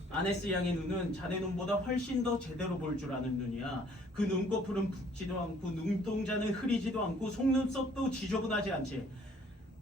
아네스 양의 눈은 자네 눈보다 훨씬 더 제대로 볼 줄 아는 눈이야. 그 눈꺼풀은 붓지도 않고 눈동자는 흐리지도 않고 속눈썹도 지저분하지 않지.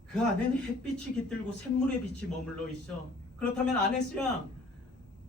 그 안에는 햇빛이 깃들고 샘물의 빛이 머물러 있어. 그렇다면 아네스 양,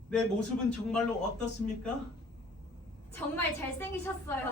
내 모습은 정말로 어떻습니까? 정말 잘생기셨어요.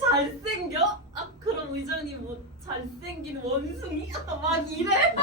잘생겨? 아 그럼 의장님 뭐 잘생긴 원숭이? 막 이래?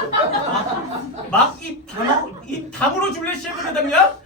막 입 다물어 줄래 셰프레당이야?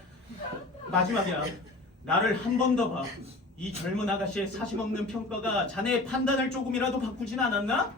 마지막이야. 나를 한 번 더 봐. 이 젊은 아가씨의 사심 없는 평가가 자네의 판단을 조금이라도 바꾸진 않았나?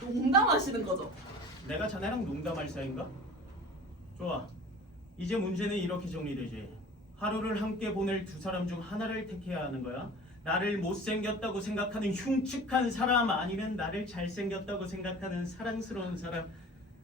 농담하시는 거죠? 내가 자네랑 농담할 사이인가? 좋아. 이제 문제는 이렇게 정리되지. 하루를 함께 보낼 두 사람 중 하나를 택해야 하는 거야. 나를 못생겼다고 생각하는 흉측한 사람, 아니면 나를 잘생겼다고 생각하는 사랑스러운 사람.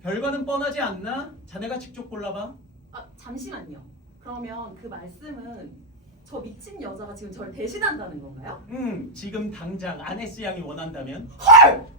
결과는 뻔하지 않나? 자네가 직접 골라봐. 아 잠시만요. 그러면 그 말씀은 저 미친 여자가 지금 저를 대신한다는 건가요? 지금 당장 아네스 양이 원한다면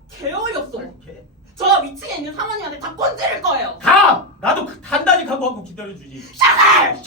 개 어이없어. 이렇게 저 위층에 있는 사모님한테 다 건드릴 거예요. 가! 나도 단단히 각오하고 기다려주지. 샤갈!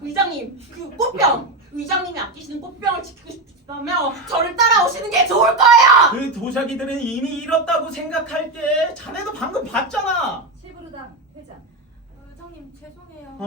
의장님 그 꽃병. 의장님이 아끼시는 꽃병을 지키고 싶다면 저를 따라오시는 게 좋을 거예요. 그 도자기들은 이미 잃었다고 생각할게. 자네도 방금 봤잖아. 쉐브르당 회장. 의장님 죄송해요.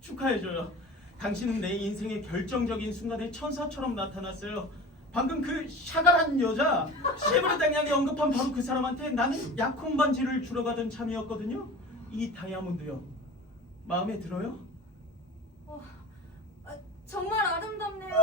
축하해줘요. 당신은 내 인생의 결정적인 순간에 천사처럼 나타났어요. 방금 그 샤갈한 여자, 쉐브르당 양이 언급한 바로 그 사람한테 나는 약혼 반지를 주러 가던 참이었거든요. 이 다이아몬드요. 마음에 들어요? 정말 아름답네요.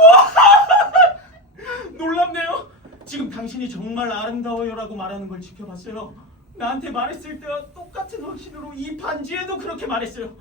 놀랍네요. 지금 당신이 정말 아름다워요라고 말하는 걸 지켜봤어요. 나한테 말했을 때와 똑같은 확신으로 이 반지에도 그렇게 말했어요.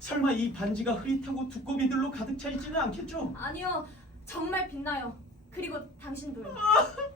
설마 이 반지가 흐릿하고 두꺼비들로 가득 차 있지는 않겠죠? 아니요. 정말 빛나요. 그리고 당신도요.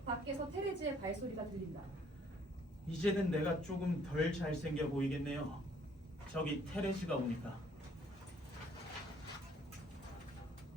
밖에서 테레즈의 발소리가 들린다. 이제는 내가 조금 덜 잘생겨 보이겠네요. 저기 테레즈가 오니까.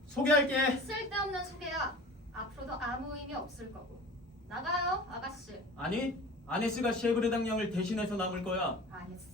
소개할게. 쓸데없는 소개야. 앞으로도 아무 의미 없을 거고. 나가요, 아가씨. 아니, 아네스가 쉐브르당 양을 대신해서 남을 거야. 아니스?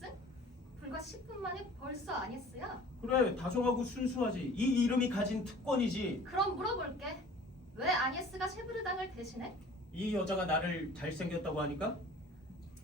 불과 10분 만에 벌써 아니스야? 그래, 다정하고 순수하지. 이 이름이 가진 특권이지. 그럼 물어볼게. 왜 아니스가 쉐브르당을 대신해? 이 여자가 나를 잘생겼다고 하니까?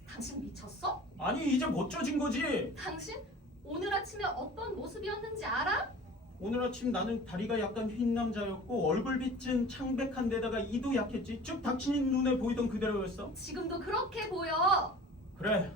당신 미쳤어? 아니, 이제 멋져진 거지. 당신 오늘 아침에 어떤 모습이었는지 알아? 오늘 아침 나는 다리가 약간 휜 남자였고 얼굴빛은 창백한 데다가 이도 약했지. 쭉 당신 눈에 보이던 그대로였어. 지금도 그렇게 보여. 그래.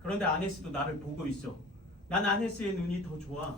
그런데 아네스도 나를 보고 있어. 난 아네스의 눈이 더 좋아.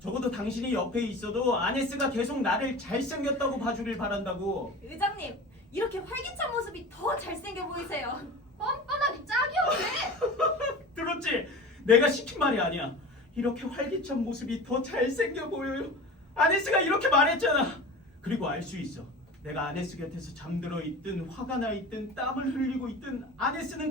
적어도 당신이 옆에 있어도 아네스가 계속 나를 잘생겼다고 봐주길 바란다고. 의장님 이렇게 활기찬 모습이 더 잘생겨 보이세요. 뻔뻔하기 짝이었네. 들었지? 내가 시킨 말이 아니야. 이렇게 활기찬 모습이 더 잘생겨 보여요. 아네스가 이렇게 말했잖아. 그리고 알 수 있어. 내가 아네스 곁에서 잠들어 있든 화가 나 있든 땀을 흘리고 있든 아네스는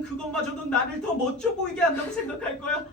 그것마저도 나를 더 멋져 보이게 한다고 생각할 거야.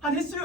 아네스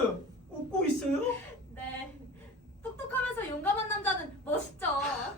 웃고 있어요? 네. 똑똑하면서 용감한 남자는 멋있죠.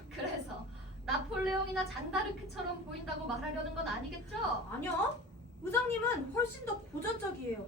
그래서 나폴레옹이나 잔다르크처럼 보인다고 말하려는 건 아니겠죠? 아니요. 의장님은 훨씬 더 고전적이에요.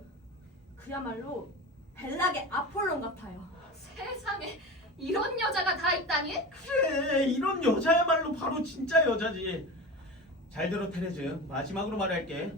그야말로 벨락의 아폴론 같아요. 세상에 이런 여자가 다 있다니? 그래, 이런 여자야말로 바로 진짜 여자지. 잘 들어 테레즈. 마지막으로 말할게.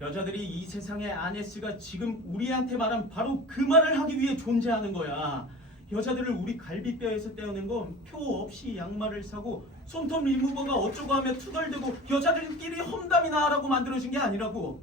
여자들이 이 세상에 아네스가 지금 우리한테 말한 바로 그 말을 하기 위해 존재하는 거야. 여자들을 우리 갈비뼈에서 떼어낸 건 표 없이 양말을 사고 손톱 리무버가 어쩌고 하며 투덜대고 여자들끼리 험담이나 하라고 만들어진 게 아니라고.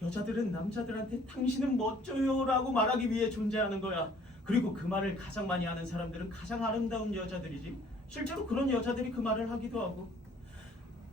여자들은 남자들한테 당신은 멋져요라고 말하기 위해 존재하는 거야. 그리고 그 말을 가장 많이 하는 사람들은 가장 아름다운 여자들이지. 실제로 그런 여자들이 그 말을 하기도 하고.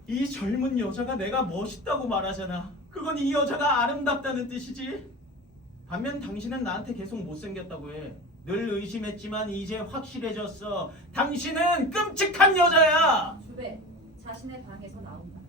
이 젊은 여자가 내가 멋있다고 말하잖아. 그건 이 여자가 아름답다는 뜻이지. 반면 당신은 나한테 계속 못생겼다고 해. 늘 의심했지만 이제 확실해졌어. 당신은 끔찍한 여자야. 주배, 자신의 방에서 나온다.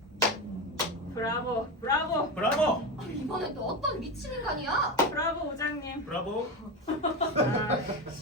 브라보, 브라보, 브라보. 이번엔 또 어떤 미친 인간이야? 브라보 우장님. 브라보.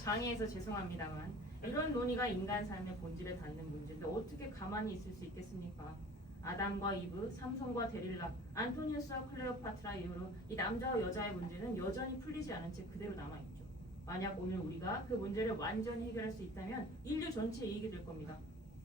방해해서 죄송합니다만 이런 논의가 인간 삶의 본질에 닿는 문제인데 어떻게 가만히 있을 수 있겠습니까? 아담과 이브, 삼손과 데릴라, 안토니우스와 클레오파트라 이후로 이 남자와 여자의 문제는 여전히 풀리지 않은 채 그대로 남아있죠. 만약 오늘 우리가 그 문제를 완전히 해결할 수 있다면 인류 전체 이익이 될 겁니다.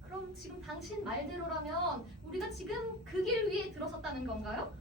그럼 지금 당신 말대로라면 우리가 지금 그 길 위에 들어섰다는 건가요?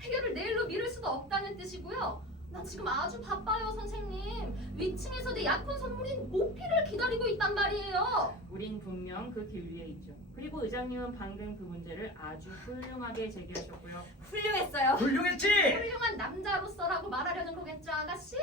해결을 내일로 미룰 수도 없다는 뜻이고요. 나 지금 아주 바빠요, 선생님. 위층에서 내 약혼 선물인 모피를 기다리고 있단 말이에요. 우린 분명 그 길 위에 있죠. 그리고 의장님은 방금 그 문제를 아주 훌륭하게 제기하셨고요. 훌륭했어요. 훌륭했지. 훌륭한 남자로서라고 말하려는 거겠죠, 아가씨?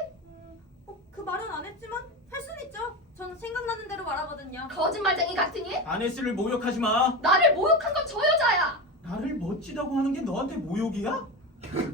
그 말은 안 했지만 할 수는 있죠. 저는 생각나는 대로 말하거든요. 거짓말쟁이 같으니? 아네스를 모욕하지 마. 나를 모욕한 건 저 여자야. 나를 멋지다고 하는 게 너한테 모욕이야?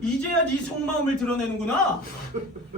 이제야 네 속마음을 드러내는구나.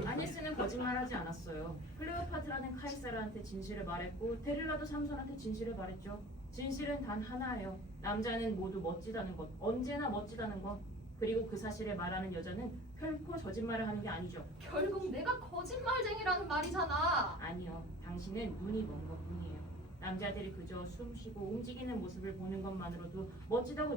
아니스는 거짓말하지 않았어요. 클레오파트라는 카이사르한테 진실을 말했고 데릴라도 삼손한테 진실을 말했죠. 진실은 단 하나예요. 남자는 모두 멋지다는 것, 언제나 멋지다는 것. 그리고 그 사실을 말하는 여자는 결코 거짓말을 하는 게 아니죠. 결국 내가 거짓말쟁이라는 말이잖아. 아니요. 당신은 눈이 먼 것뿐이에요. 남자들이 그저 숨쉬고 움직이는 모습을 보는 것만으로도 멋지다고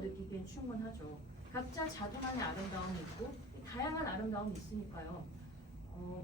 느끼기엔 충분하죠. 각자 자기만의 아름다움이 있고 다양한 아름다움이 있으니까요.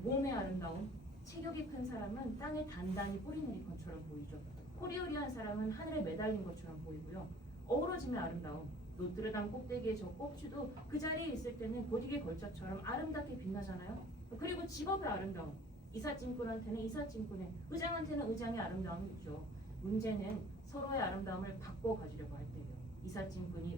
몸의 아름다움, 체격이 큰 사람은 땅에 단단히 뿌리 내린 것처럼 보이죠. 호리호리한 사람은 하늘에 매달린 것처럼 보이고요. 어우러짐의 아름다움, 노트르담 꼭대기의 저 꼭지도 그 자리에 있을 때는 고딕의 걸작처럼 아름답게 빛나잖아요. 그리고 직업의 아름다움, 이삿짐꾼한테는 이삿짐꾼의, 의장한테는 의장의 아름다움이 있죠. 문제는 서로의 아름다움을 바꿔 가지려고 할 때예요. 이삿짐꾼이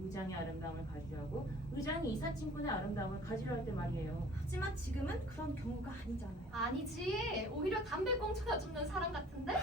의장의 아름다움을 가지려고 의장이 이삿짐꾼의 아름다움을 가지려 할 때 말이에요. 하지만 지금은 그런 경우가 아니잖아요. 아니지. 오히려 담배꽁초가 줍는 사람 같은데?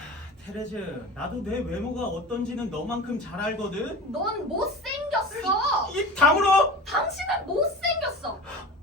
테레즈, 나도 내 외모가 어떤지는 너만큼 잘 알거든. 넌 못생겼어. 이 다물어. 당신은 못생겼어.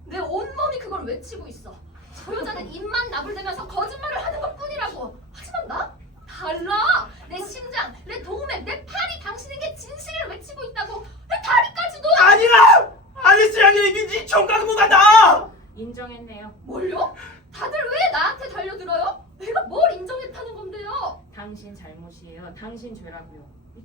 내 온몸이 그걸 외치고 있어. 저 여자는 입만 나불대면서 거짓말을 하는 것뿐이라고. 하지만 나? 달라. 내 심장, 내 동맥, 내 팔이 당신에게 진실을 외치고 있다고. 내 다리까지도. 아니야. 아니스 양이 이게 네 청각보다 나. 인정했네요. 뭘요? 다들 왜 나한테 달려들어요? 내가 뭘 인정했다는 건데요? 당신 잘못이에요. 당신 죄라고요. 이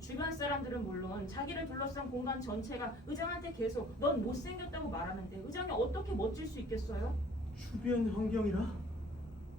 주변 사람들은 물론 자기를 둘러싼 공간 전체가 의장한테 계속 넌 못생겼다고 말하는데 의장이 어떻게 멋질 수 있겠어요? 주변 환경이라?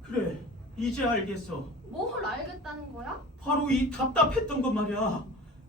그래, 이제 알겠어. 뭘 알겠다는 거야? 바로 이 답답했던 것 말이야.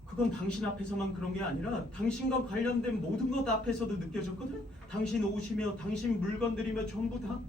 그건 당신 앞에서만 그런 게 아니라 당신과 관련된 모든 것 앞에서도 느껴졌거든. 당신 옷이며 당신 물건들이며 전부 다.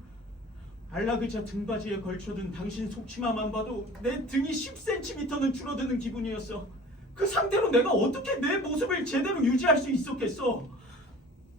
안락의자 등받이에 걸쳐둔 당신 속치마만 봐도 내 등이 10cm는 줄어드는 기분이었어. 그 상태로 내가 어떻게 내 모습을 제대로 유지할 수 있었겠어.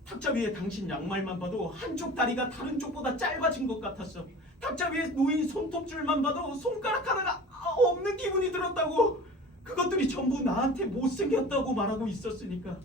탁자 위에 당신 양말만 봐도 한쪽 다리가 다른 쪽보다 짧아진 것 같았어. 탁자 위에 놓인 손톱줄만 봐도 손가락 하나가 없는 기분이 들었다고. 그것들이 전부 나한테 못생겼다고 말하고 있었으니까.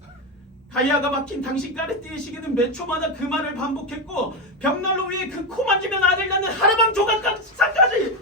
다이아가 박힌 당신 까르띠에 시계는 몇 초마다 그 말을 반복했고 벽난로 위에 그 코 만지면 아들 낳는 하르방 조각상까지.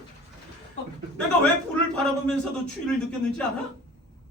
내가 왜 불을 바라보면서도 추위를 느꼈는지 알아?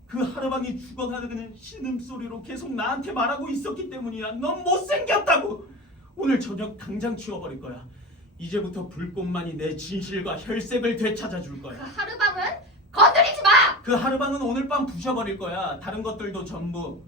그 하르방이 죽어가는 신음소리로 계속 나한테 말하고 있었기 때문이야. 넌 못생겼다고. 오늘 저녁 당장 치워버릴 거야. 이제부터 불꽃만이 내 진실과 혈색을 되찾아줄 그 거야. 하르방은 건드리지 마! 그 하르방은 오늘 밤 부셔버릴 거야. 다른 것들도 전부.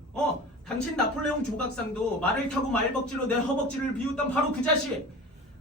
당신 나폴레옹 조각상도 말을 타고 말벅지로 내 허벅지를 비웃던 바로 그 자식.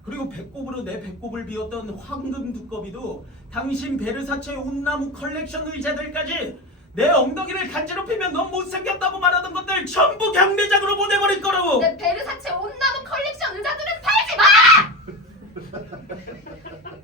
그리고 배꼽으로 내 배꼽을 비웠던 황금 두꺼비도 당신 베르사체 온나무 컬렉션 의자들까지 내 엉덩이를 간지럽히면 넌 못생겼다고 말하던 것들 전부 경매장으로 보내버릴 거라고. 내 베르사체 온나무 컬렉션 의자들은 팔지 마!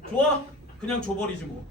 좋아, 그냥 줘버리지 뭐.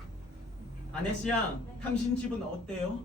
아네스 양, 당신 집은 어때요?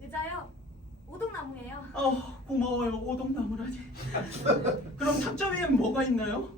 의자요. 오동나무예요. 고마워요. 오동나무라니. 그럼 탁자 위엔 뭐가 있나요?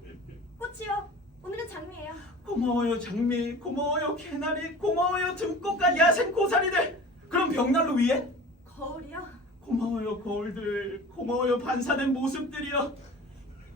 꽃이요. 오늘은 장미예요. 고마워요 장미, 고마워요 개나리, 고마워요 등꽃과 야생 고사리들. 그럼 벽난로 위에? 거울이요. 고마워요 거울들, 고마워요 반사된 모습들이요.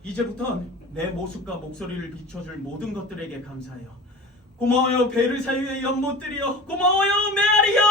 이제부턴 내 모습과 목소리를 비춰줄 모든 것들에게 감사해요. 고마워요 베르사유의 연못들이요. 고마워요 메아리요.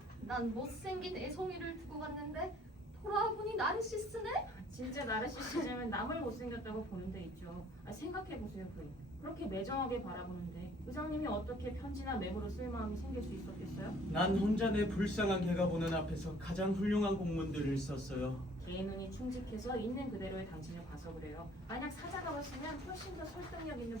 난 못생긴 애송이를 두고 갔는데 돌아보니 나르시스네? 진짜 나르시시즘은 남을 못생겼다고 보는 데 있죠. 생각해보세요, 부인. 그렇게 매정하게 바라보는데 의장님이 어떻게 편지나 메모로 쓸 마음이 생길 수 있었겠어요? 난 혼자 내 불쌍한 개가 보는 앞에서 가장 훌륭한 공문들을 썼어요. 개의 눈이 충직해서 있는 그대로의 당신을 봐서 그래요. 만약 사자가 봤으면 훨씬 더 설득력 있는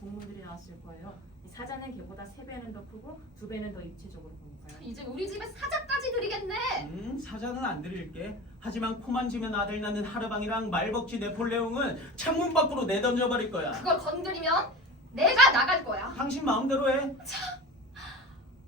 공문들이 나왔을 거예요. 이 사자는 개보다 3배는 더 크고 2배는 더 입체적으로 보니까요. 이제 우리 집에 사자까지 드리겠네. 사자는 안 드릴게. 하지만 코만 지면 아들 낳는 하르방이랑 말벅지 네폴레옹은 창문 밖으로 내던져 버릴 거야. 그걸 건드리면 내가 나갈 거야. 당신 마음대로 해.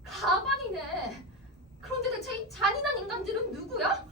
가관이네. 그런데 대체 이 잔인한 인간들은 누구야?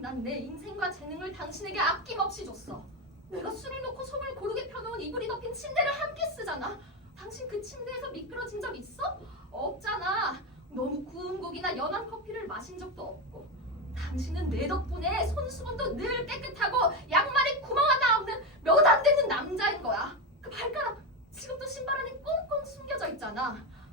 난 내 인생과 재능을 당신에게 아낌없이 줬어. 내가 술을 놓고 속을 고르게 펴놓은 이불이 덮인 침대를 함께 쓰잖아. 당신 그 침대에서 미끄러진 적 있어? 없잖아. 너무 구운 고기나 연한 커피를 마신 적도 없고. 당신은 내 덕분에 손수건도 늘 깨끗하고 양말에 구멍 하나 없는 몇 안 되는 남자인 거야. 그 발가락 지금도 신발 안에 꽁꽁 숨겨져 있잖아.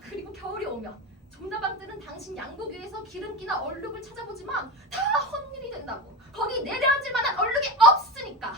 그리고 겨울이 오면 좀다방들은 당신 양복 위에서 기름기나 얼룩을 찾아보지만 다 헛일이 된다고. 거기 내려앉을 만한 얼룩이 없으니까.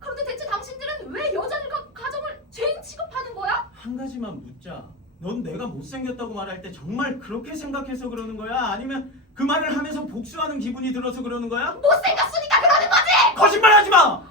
그런데 대체 당신들은 왜 여자들과 가정을 죄인 취급하는 거야? 한 가지만 묻자. 넌 내가 못생겼다고 말할 때 정말 그렇게 생각해서 그러는 거야? 아니면 그 말을 하면서 복수하는 기분이 들어서 그러는 거야? 못생겼으니까 그러는 거지! 거짓말하지 마!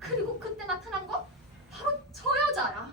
그리고 그때 나타난 거 바로 저 여자야.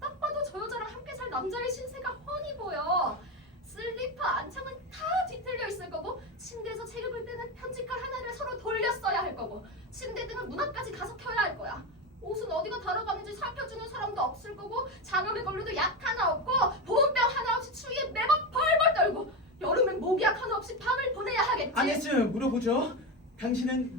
딱 봐도 저 여자랑 함께 살 남자의 신세가 훤히 보여. 슬리퍼 안창은 다 뒤틀려 있을 거고, 침대에서 책을 볼 때는 편지칼 하나를 서로 돌렸어야 할 거고, 침대 등은 문 앞까지 가서 켜야 할 거야. 옷은 어디가 달아가는지 살펴주는 사람도 없을 거고, 장염에 걸려도 약 하나 없고, 보온병 하나 없이 추위에 매번 벌벌 떨고, 여름엔 모기약 하나 없이 밤을 보내야 하겠지. 아네스 물어보죠. 당신은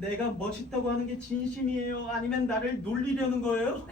내가 멋있다고 하는 게 진심이에요? 아니면 나를 놀리려는 거예요?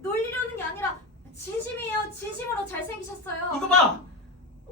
놀리려는 게 아니라 진심이에요. 진심으로 잘생기셨어요. 이거 봐!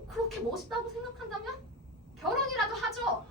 그렇게 멋있다고 생각한다면 결혼이라도 하죠.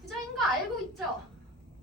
부자인 거 알고 있죠.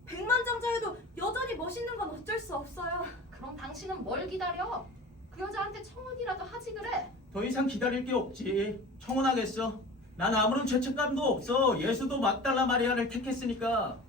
백만장자여도 여전히 멋있는 건 어쩔 수 없어요. 그럼 당신은 뭘 기다려? 그 여자한테 청혼이라도 하지 그래. 더 이상 기다릴 게 없지. 청혼하겠어. 난 아무런 죄책감도 없어. 예수도 막달라 마리아를 택했으니까.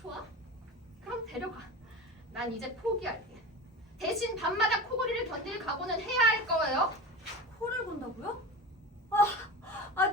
좋아. 그럼 데려가. 난 이제 포기할게. 대신 밤마다 코골이를 견딜 각오는 해야 할 거예요. 코를 건다고요?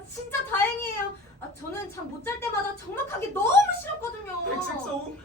진짜 다행이에요. 저는 잠 못 잘 때마다 적막하기 너무 싫었거든요. 백색소음.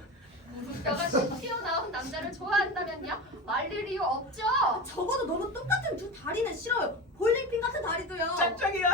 무릎뼈가 씩 튀어나온 남자를 좋아한다면요? 말릴 이유 없죠? 적어도 너무 똑같은 두 다리는 싫어요. 볼링핀 같은 다리도요. 짝짝이야.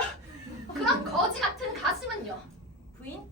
그럼 거지 같은 가슴은요? 부인?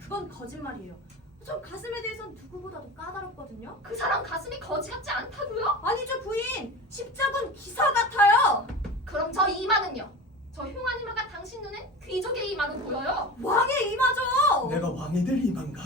그건 거짓말이에요. 저 가슴에 대해선 누구보다도 까다롭거든요. 그 사람 가슴이 거지 같지 않다고요? 아니죠 부인. 십자군 기사 같아요. 그럼 저 이마는요? 저 흉한 이마가 당신 눈엔 귀족의 이마로 보여요? 왕의 이마죠. 내가 왕이 될 이만가.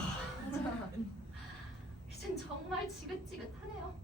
이젠 정말 지긋지긋하네요.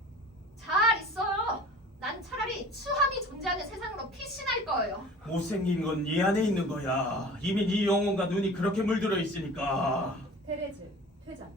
잘 있어요. 난 차라리 추함이 존재하는 세상으로 피신할 거예요. 못생긴 건 네 안에 있는 거야. 이미 네 영혼과 눈이 그렇게 물들어 있으니까. 테레즈, 퇴장.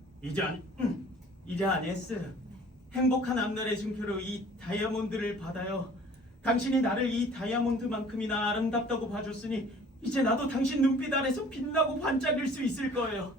이제 아니에스. 행복한 앞날의 증표로 이 다이아몬드를 받아요. 당신이 나를 이 다이아몬드만큼이나 아름답다고 봐줬으니 이제 나도 당신 눈빛 아래서 빛나고 반짝일 수 있을 거예요.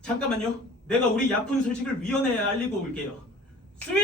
잠깐만요. 내가 우리 약혼 소식을 위원회에 알리고 올게요. 수미!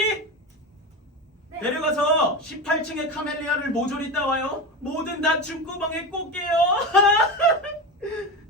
네. 내려가서 18층의 카멜리아를 모조리 따와요. 모든 다 줌구멍에 꽂게요.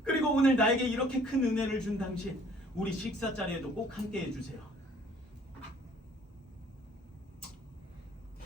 그리고 오늘 나에게 이렇게 큰 은혜를 준 당신, 우리 식사 자리에도 꼭 함께 해주세요.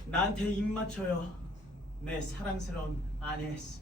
나한테 입 맞춰요. 내 사랑스러운 아네스.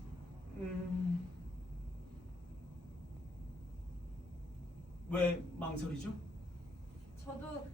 왜 망설이죠? 저도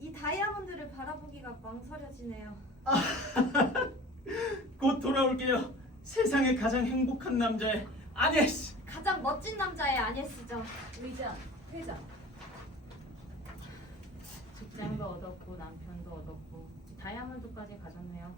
이 다이아몬드를 바라보기가 망설여지네요. 곧 돌아올게요. 세상에 가장 행복한 남자의 아네스. 가장 멋진 남자의 아니스죠. 의장, 회장. 직장도 얻었고 남편도 얻었고 다이아몬드까지 가졌네요.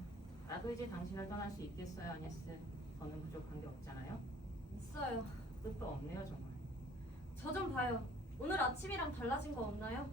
나도 이제 당신을 떠날 수 있겠어요, 아네스. 저는 부족한 게 없잖아요. 있어요. 끝도 없네요, 정말. 저 좀 봐요. 오늘 아침이랑 달라진 거 없나요?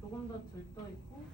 조금 더 들떠 있고,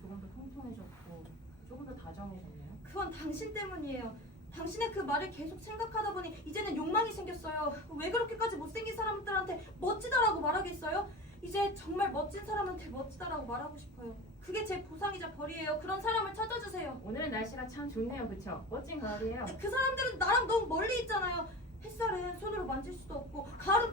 조금 더 통통해졌고, 조금 더 다정해졌네요. 그건 당신 때문이에요. 당신의 그 말을 계속 생각하다 보니 이제는 욕망이 생겼어요. 왜 그렇게까지 못생긴 사람들한테 멋지다라고 말하겠어요? 이제 정말 멋진 사람한테 멋지다라고 말하고 싶어요. 그게 제 보상이자 벌이에요. 그런 사람을 찾아주세요. 오늘은 날씨가 참 좋네요, 그쵸? 멋진 가을이에요. 그 사람들은 나랑 너무 멀리 있잖아요. 햇살은 손으로 만질 수도 없고 가을은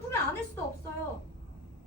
품에 안을 수도 없어요.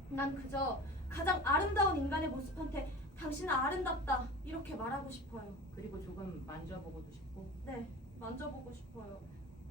난 그저 가장 아름다운 인간의 모습한테 당신은 아름답다 이렇게 말하고 싶어요. 그리고 조금 만져보고도 싶고. 네, 만져보고 싶어요.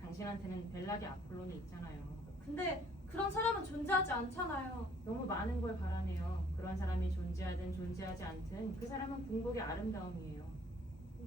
당신한테는 벨라디 아폴론이 있잖아요. 근데 그런 사람은 존재하지 않잖아요. 너무 많은 걸 바라네요. 그런 사람이 존재하든 존재하지 않든 그 사람은 궁극의 아름다움이에요.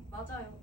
맞아요.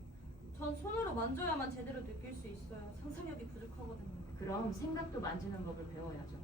전 손으로 만져야만 제대로 느낄 수 있어요. 상상력이 부족하거든요. 그럼 생각도 만지는 법을 배워야죠.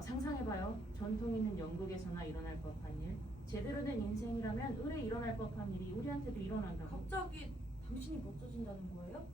상상해봐요. 전통 있는 영국에서나 일어날 법한 일, 제대로 된 인생이라면 의뢰 일어날 법한 일이 우리한테도 일어난다고. 갑자기 당신이 멋져진다는 거예요?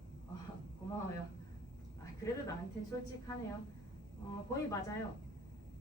고마워요. 그래도 나한텐 솔직하네요. 거의 맞아요.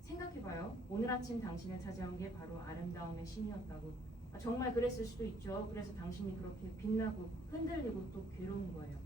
생각해봐요. 오늘 아침 당신을 찾아온 게 바로 아름다움의 신이었다고. 정말 그랬을 수도 있죠. 그래서 당신이 그렇게 빛나고 흔들리고 또 괴로운 거예요.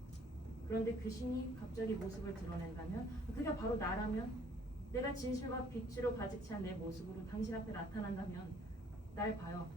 그런데 그 신이 갑자기 모습을 드러낸다면, 그게 바로 나라면, 내가 진실과 빛으로 가득 찬 내 모습으로 당신 앞에 나타난다면 날 봐요.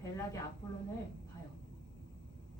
벨라디 아폴론을 봐요.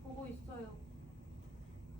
보고 있어요.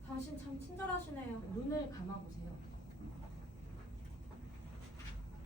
당신 참 친절하시네요. 눈을 감아보세요.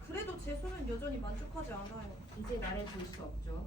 그래도 제 손은 여전히 만족하지 않아요. 이제 나를 볼 수 없죠.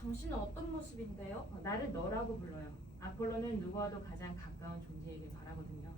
당신은 어떤 모습인데요? 나를 너라고 불러요. 아폴로는 누구와도 가장 가까운 존재이길 바라거든요.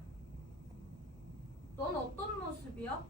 넌 어떤 모습이야?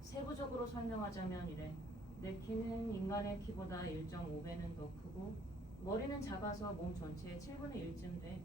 세부적으로 설명하자면 이래. 내 키는 인간의 키보다 1.5배는 더 크고 머리는 작아서 몸 전체의 7분의 1쯤 돼.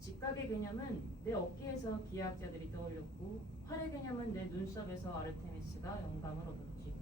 직각의 개념은 내 어깨에서 기하학자들이 떠올렸고 활의 개념은 내 눈썹에서 아르테미스가 영감을 얻었지.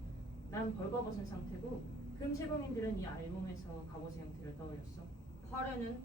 난 벌거벗은 상태고 금세공인들은 이 알몸에서 갑옷의 형태를 떠올렸어. 발에는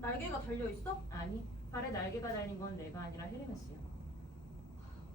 날개가 달려있어? 아니, 발에 날개가 달린 건 내가 아니라 헤르메스야.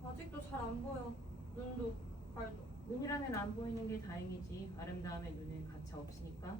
아직도 잘 안 보여. 눈도 발도. 눈이라면 안 보이는 게 다행이지. 아름다움의 눈은 가차 없으니까.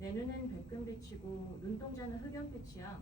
내 눈은 백금빛이고 눈동자는 흑연빛이야.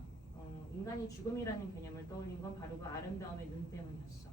인간이 죽음이라는 개념을 떠올린 건 바로 그 아름다움의 눈 때문이었어.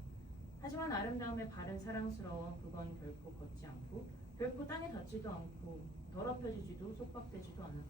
하지만 아름다움의 발은 사랑스러워. 그건 결코 걷지 않고 결코 땅에 닿지도 않고 더럽혀지지도 속박되지도 않아.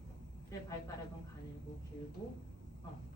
내 발가락은 가늘고 길고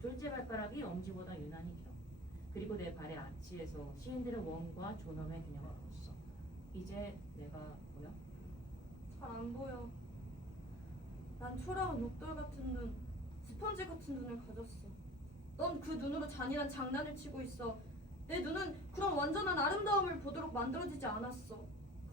둘째 발가락이 엄지보다 유난히 길어. 그리고 내 발의 아치에서 시인들의 웜과 존엄의 개념을 얻었어. 이제 내가 보여? 잘 안 보여. 난 초라한 녹돌 같은 눈, 스펀지 같은 눈을 가졌어. 넌 그 눈으로 잔인한 장난을 치고 있어. 내 눈은 그런 완전한 아름다움을 보도록 만들어지지 않았어.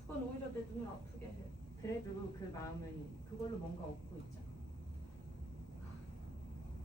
그건 오히려 내 눈을 아프게 해. 그래도 그 마음은 그걸로 뭔가 얻고 있잖아.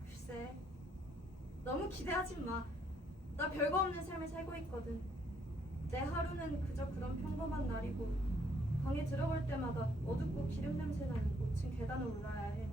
글쎄, 너무 기대하지 마. 나 별거 없는 삶을 살고 있거든. 내 하루는 그저 그런 평범한 날이고 방에 들어갈 때마다 어둡고 기름 냄새 나는 5층 계단을 올라야 해.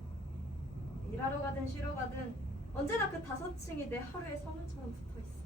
일하러 가든 쉬러 가든 언제나 그 5층이 내 하루의 서문처럼 붙어있어.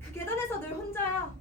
그 계단에서 늘 혼자야.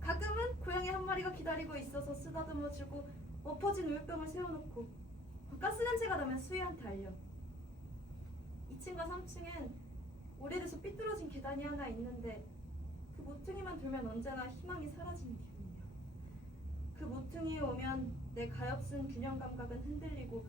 가끔은 고양이 한 마리가 기다리고 있어서 쓰다듬어주고 엎어진 우유병을 세워놓고 가스 냄새가 나면 수희한테 알려. 2층과 3층엔 오래돼서 삐뚤어진 계단이 하나 있는데 그 모퉁이만 돌면 언제나 희망이 사라지는 기분이야. 그 모퉁이에 오면 내 가엾은 균형 감각은 흔들리고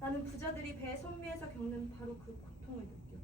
나는 부자들이 배의 선미에서 겪는 바로 그 고통을 느껴.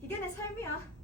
이게 내 삶이야.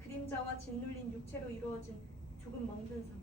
그림자와 짓눌린 육체로 이루어진 조금 멍든 삶.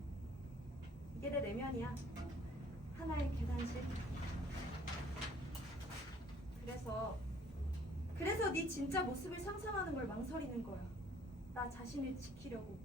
이게 내 내면이야. 하나의 계단식. 그래서 네 진짜 모습을 상상하는 걸 망설이는 거야. 나 자신을 지키려고.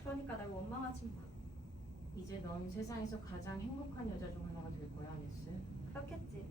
그러니까 날 원망하지 마. 이제 넌 세상에서 가장 행복한 여자 중 하나가 될 거야, 아네스. 그렇겠지.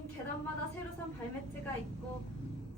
위엔 계단마다 새로 산 발매트가 있고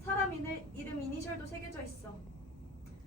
사람 이름 이니셜도 새겨져 있어.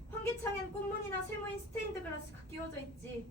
환기창엔 꽃무늬나 세모인 스테인드 글라스가 끼워져 있지.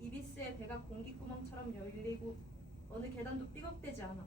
이비스의 배가 공기구멍처럼 열리고 어느 계단도 삐걱대지 않아.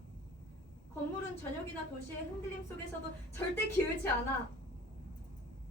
건물은 저녁이나 도시의 흔들림 속에서도 절대 기울지 않아.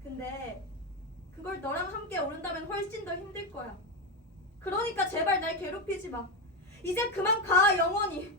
근데 그걸 너랑 함께 오른다면 훨씬 더 힘들 거야. 그러니까 제발 날 괴롭히지 마. 이제 그만 가, 영원히.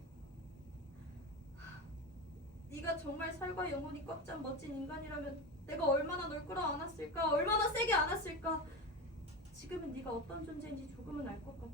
네가 정말 살과 영혼이 꽉 찬 멋진 인간이라면 내가 얼마나 널 끌어안았을까, 얼마나 세게 안았을까. 지금은 네가 어떤 존재인지 조금은 알 것 같아.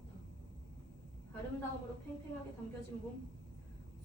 아름다움으로 팽팽하게 담겨진 몸,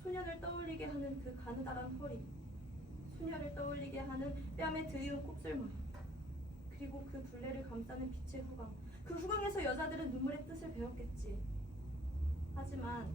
소년을 떠올리게 하는 그 가느다란 허리, 소녀를 떠올리게 하는 뺨에 드리운 곱슬머리, 그리고 그 둘레를 감싸는 빛의 후광. 그 후광에서 여자들은 눈물의 뜻을 배웠겠지. 하지만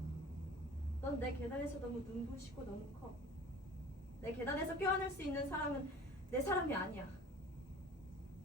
넌 내 계단에서 너무 눈부시고 너무 커. 내 계단에서 껴안을 수 있는 사람은 내 사람이 아니야.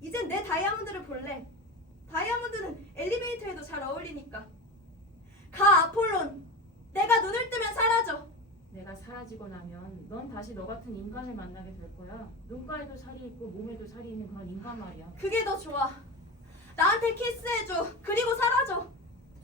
이젠 내 다이아몬드를 볼래. 다이아몬드는 엘리베이터에도 잘 어울리니까. 가, 아폴론. 내가 눈을 뜨면 사라져. 내가 사라지고 나면 넌 다시 너 같은 인간을 만나게 될 거야. 눈가에도 살이 있고 몸에도 살이 있는 그런 인간 말이야. 그게 더 좋아. 나한테 키스해줘. 그리고 사라져.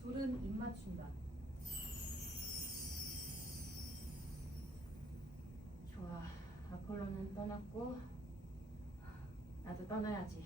둘은 입 맞춘다. 좋아. 아폴로는 떠났고 나도 떠나야지.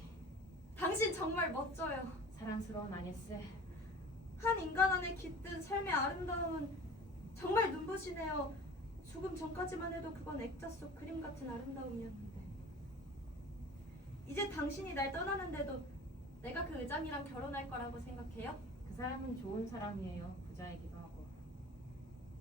당신 정말 멋져요. 사랑스러운 아네스. 한 인간 안에 깃든 삶의 아름다움은 정말 눈부시네요. 조금 전까지만 해도 그건 액자 속 그림 같은 아름다움이었는데. 이제 당신이 날 떠나는데도 내가 그 의장이랑 결혼할 거라고 생각해요? 그 사람은 좋은 사람이에요. 부자이기도 하고.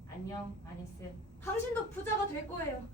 안녕, 아네스. 당신도 부자가 될 거예요.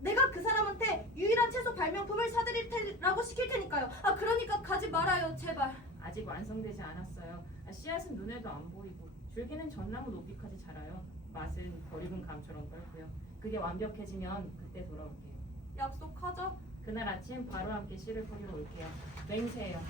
내가 그 사람한테 유일한 채소 발명품을 사드릴 테라고 시킬 테니까요. 아, 그러니까 가지 말아요, 제발. 아직 완성되지 않았어요. 씨앗은 눈에도 안 보이고 줄기는 전나무 높이까지 자라요. 맛은 버리군 감처럼 떫고요. 그게 완벽해지면 그때 돌아올게요. 약속하죠? 그날 아침 바로 함께 씨를 뿌리러 올게요. 맹세해요.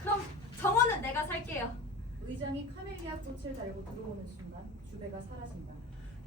그럼 정원은 내가 살게요. 의장이 카멜리아 꽃을 달고 들어오는 순간 주배가 사라진다.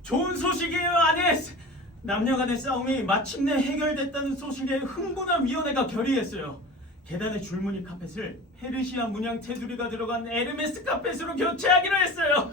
좋은 소식이에요, 아네스. 남녀 간의 싸움이 마침내 해결됐다는 소식에 흥분한 위원회가 결의했어요. 계단의 줄무늬 카펫을 페르시아 문양 테두리가 들어간 에르메스 카펫으로 교체하기로 했어요.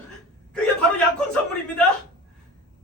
그게 바로 약혼 선물입니다.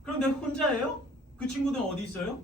그런데 혼자예요? 그 친구는 어디 있어요?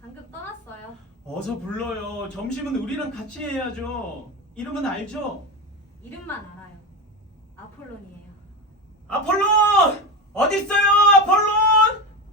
방금 떠났어요. 어서 불러요. 점심은 우리랑 같이 해야죠. 이름은 알죠? 이름만 알아요. 아폴론이에요. 아폴론! 어디 있어요, 아폴론?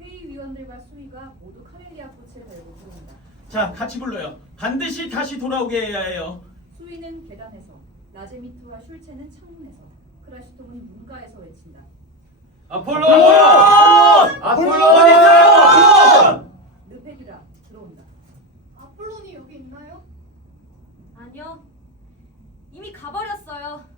회의위원들과 수위가 모두 카멜리아 꽃을 달고 들어온다. 자, 같이 불러요. 반드시 다시 돌아오게 해야 해요. 수위는 계단에서, 라제미트와 슐체는 창문에서, 크라시통은 문가에서 외친다. 아폴론! 아폴론! 어디 있어요?